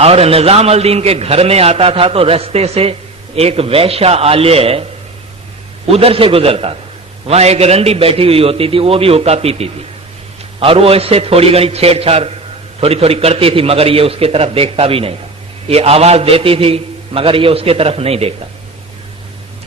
और निजामुद्दीन के घर में आता था तो रास्ते से एक वैश्या आलय उधर से गुजरता था। वहां एक रंडी बैठी हुई होती थी, वो भी हुक्का पीती थी और वो इससे थोड़ी घनी छेड़छाड़ थोड़ी थोड़ी करती थी, मगर ये उसके तरफ देखता भी नहीं था। ये आवाज देती थी मगर ये उसके तरफ नहीं देखता।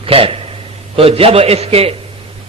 खैर, तो जब इसके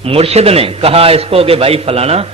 मुर्शिद ने कहा इसको कि भाई फलाना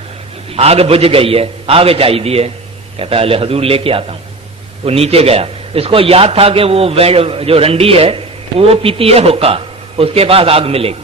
आग बुझ गई है, आग चाहिए है, कहता है हजूर लेके आता हूं। वो नीचे गया, इसको याद था कि वो जो रंडी है वो पीती है हुक्का, उसके पास आग मिलेगी।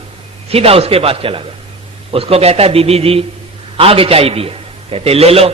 सीधा उसके पास चला गया, उसको कहता है बीबी जी आग चाहिए। कहते ले लो,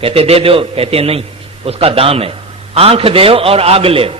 कहते दे दो, कहते नहीं उसका दाम है, आंख दो और आग ले।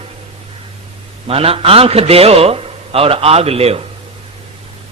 माना आंख दो और आग ले।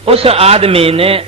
उस आदमी ने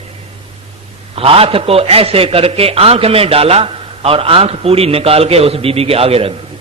हाथ को ऐसे करके आंख में डाला और आंख पूरी निकाल के उस बीबी के आगे रख दी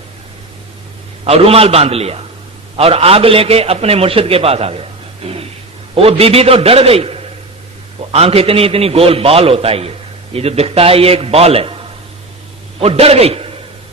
और रुमाल बांध लिया और आग लेके अपने मुर्शिद के पास आ गया। वो बीबी तो डर गई। वो आंख इतनी इतनी गोल बाल होता है, ये जो दिखता है ये एक बाल है। वो डर गई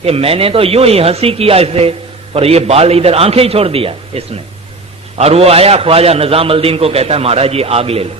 कि मैंने तो यूं ही हंसी किया इसे, पर ये बाल इधर आंखें ही छोड़ दिया इसने। और वो आया ख्वाजा निजामुद्दीन को, कहता है महाराज ये आग ले लो।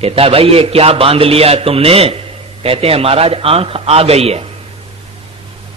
कहता है भाई ये क्या बांध लिया तुमने? कहते हैं महाराज आंख आ गई है।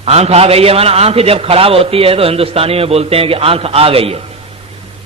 आंख आ गई है माना आंख जब खराब होती है तो हिंदुस्तानी में बोलते हैं कि आंख आ गई है,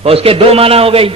तो उसके दो माना हो गई।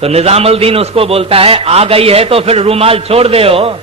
तो निजामुद्दीन उसको बोलता है आ गई है तो फिर रूमाल छोड़ दे हो।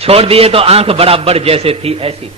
छोड़ दिए तो आंख बराबर जैसे थी ऐसी।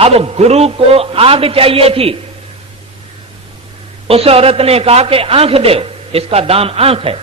अब गुरु को आग चाहिए थी। उस औरत ने कहा कि आंख दे, इसका दाम आंख है।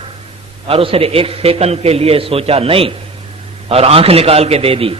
और उसने एक सेकंड के लिए सोचा नहीं और आंख निकाल के दे दी।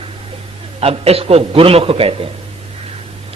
अब इसको गुरुमुख कहते हैं।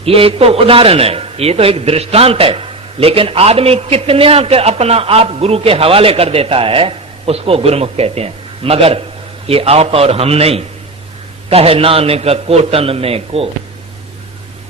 ये एक तो उदाहरण है, ये तो एक दृष्टांत है, लेकिन आदमी कितने अपना आप गुरु के हवाले कर देता है उसको गुरुमुख कहते हैं। मगर ये आप और हम नहीं। कह नानक कोटन में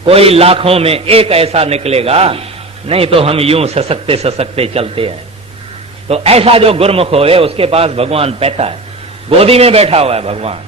कोई लाखों में एक ऐसा निकलेगा, नहीं तो हम यूं ससकते ससकते चलते हैं। तो ऐसा जो गुरुमुख होए उसके पास भगवान बैठा है, गोदी में बैठा हुआ है भगवान।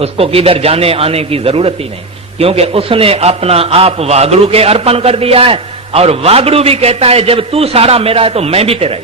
उसको किधर जाने आने की जरूरत ही नहीं, क्योंकि उसने अपना आप वागड़ू के अर्पण कर दिया है। और वागड़ू भी कहता है जब तू सारा मेरा है तो मैं भी तेरा ही।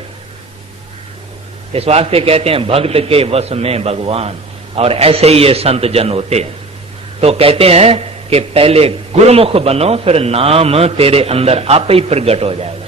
इस वास्ते कहते हैं भक्त के वश में भगवान। और ऐसे ही ये संत जन होते हैं। तो कहते हैं कि पहले गुरुमुख बनो, फिर नाम तेरे अंदर आप ही प्रकट हो जाएगा।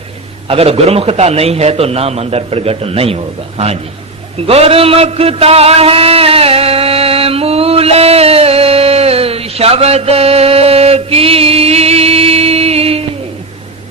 अगर गुरुमुखता नहीं है तो नाम अंदर प्रकट नहीं होगा। हाँ जी, गुरुमुखता है मूल शब्द की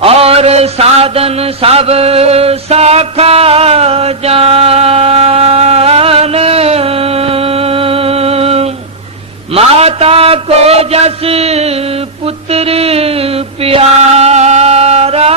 और साधन सब शाखा जान। माता को जस पुत्र प्यारा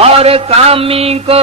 और कामी को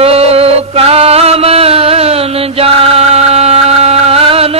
कामन जान।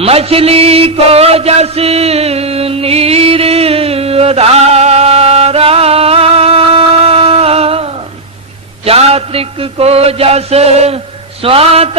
मछली को जस नीर धारा चात्रिक को जस स्वात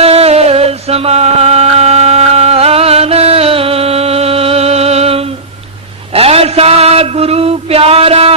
समान। ऐसा गुरु प्यारा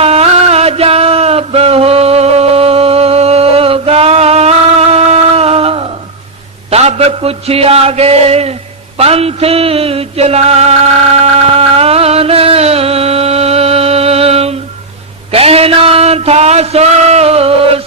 जब होगा तब कुछ आगे पंथ चलान। कहना था सो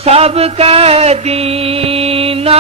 सब कह दीना,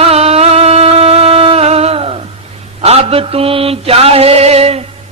अब तू चाहे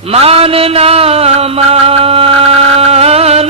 मान ना मान।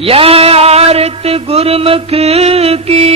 यह आरत गुरमुख की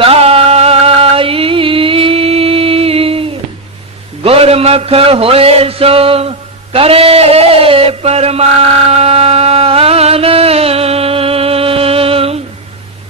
गाई, गुरमुख होए सो करे परमान।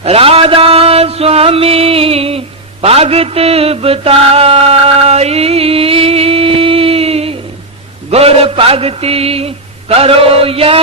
राधा स्वामी भगत बताई, गुर भगति करो ये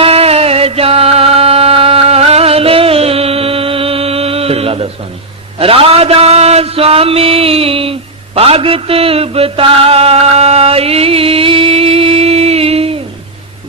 जान। फिर राधा स्वामी राधा स्वामी भगत बताई,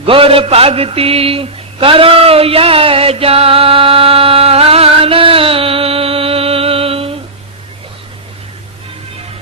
गुर भगति करो ये जान।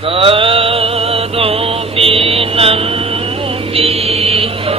करो बिनती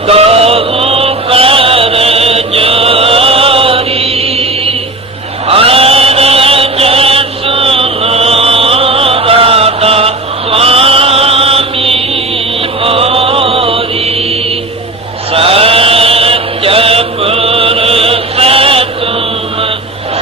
तो कर जोरी, अरज सुनो राधा स्वामी मोरी। सत्य पुरुष तुम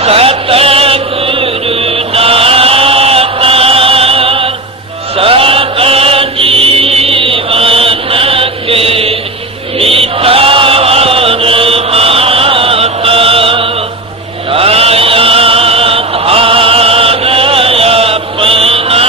सतगुरु दाता, सब जीवन के पिता और माता। दया धार अपना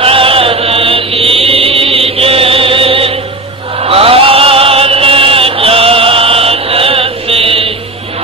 कर लीजिए, काल जाल से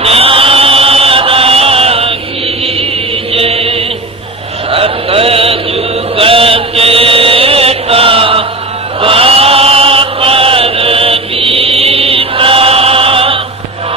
न्यारा कीजिए। सतयुग चेता द्वापर बीता,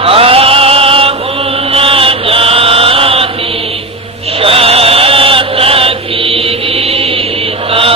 आहु न जानी शत की गीता।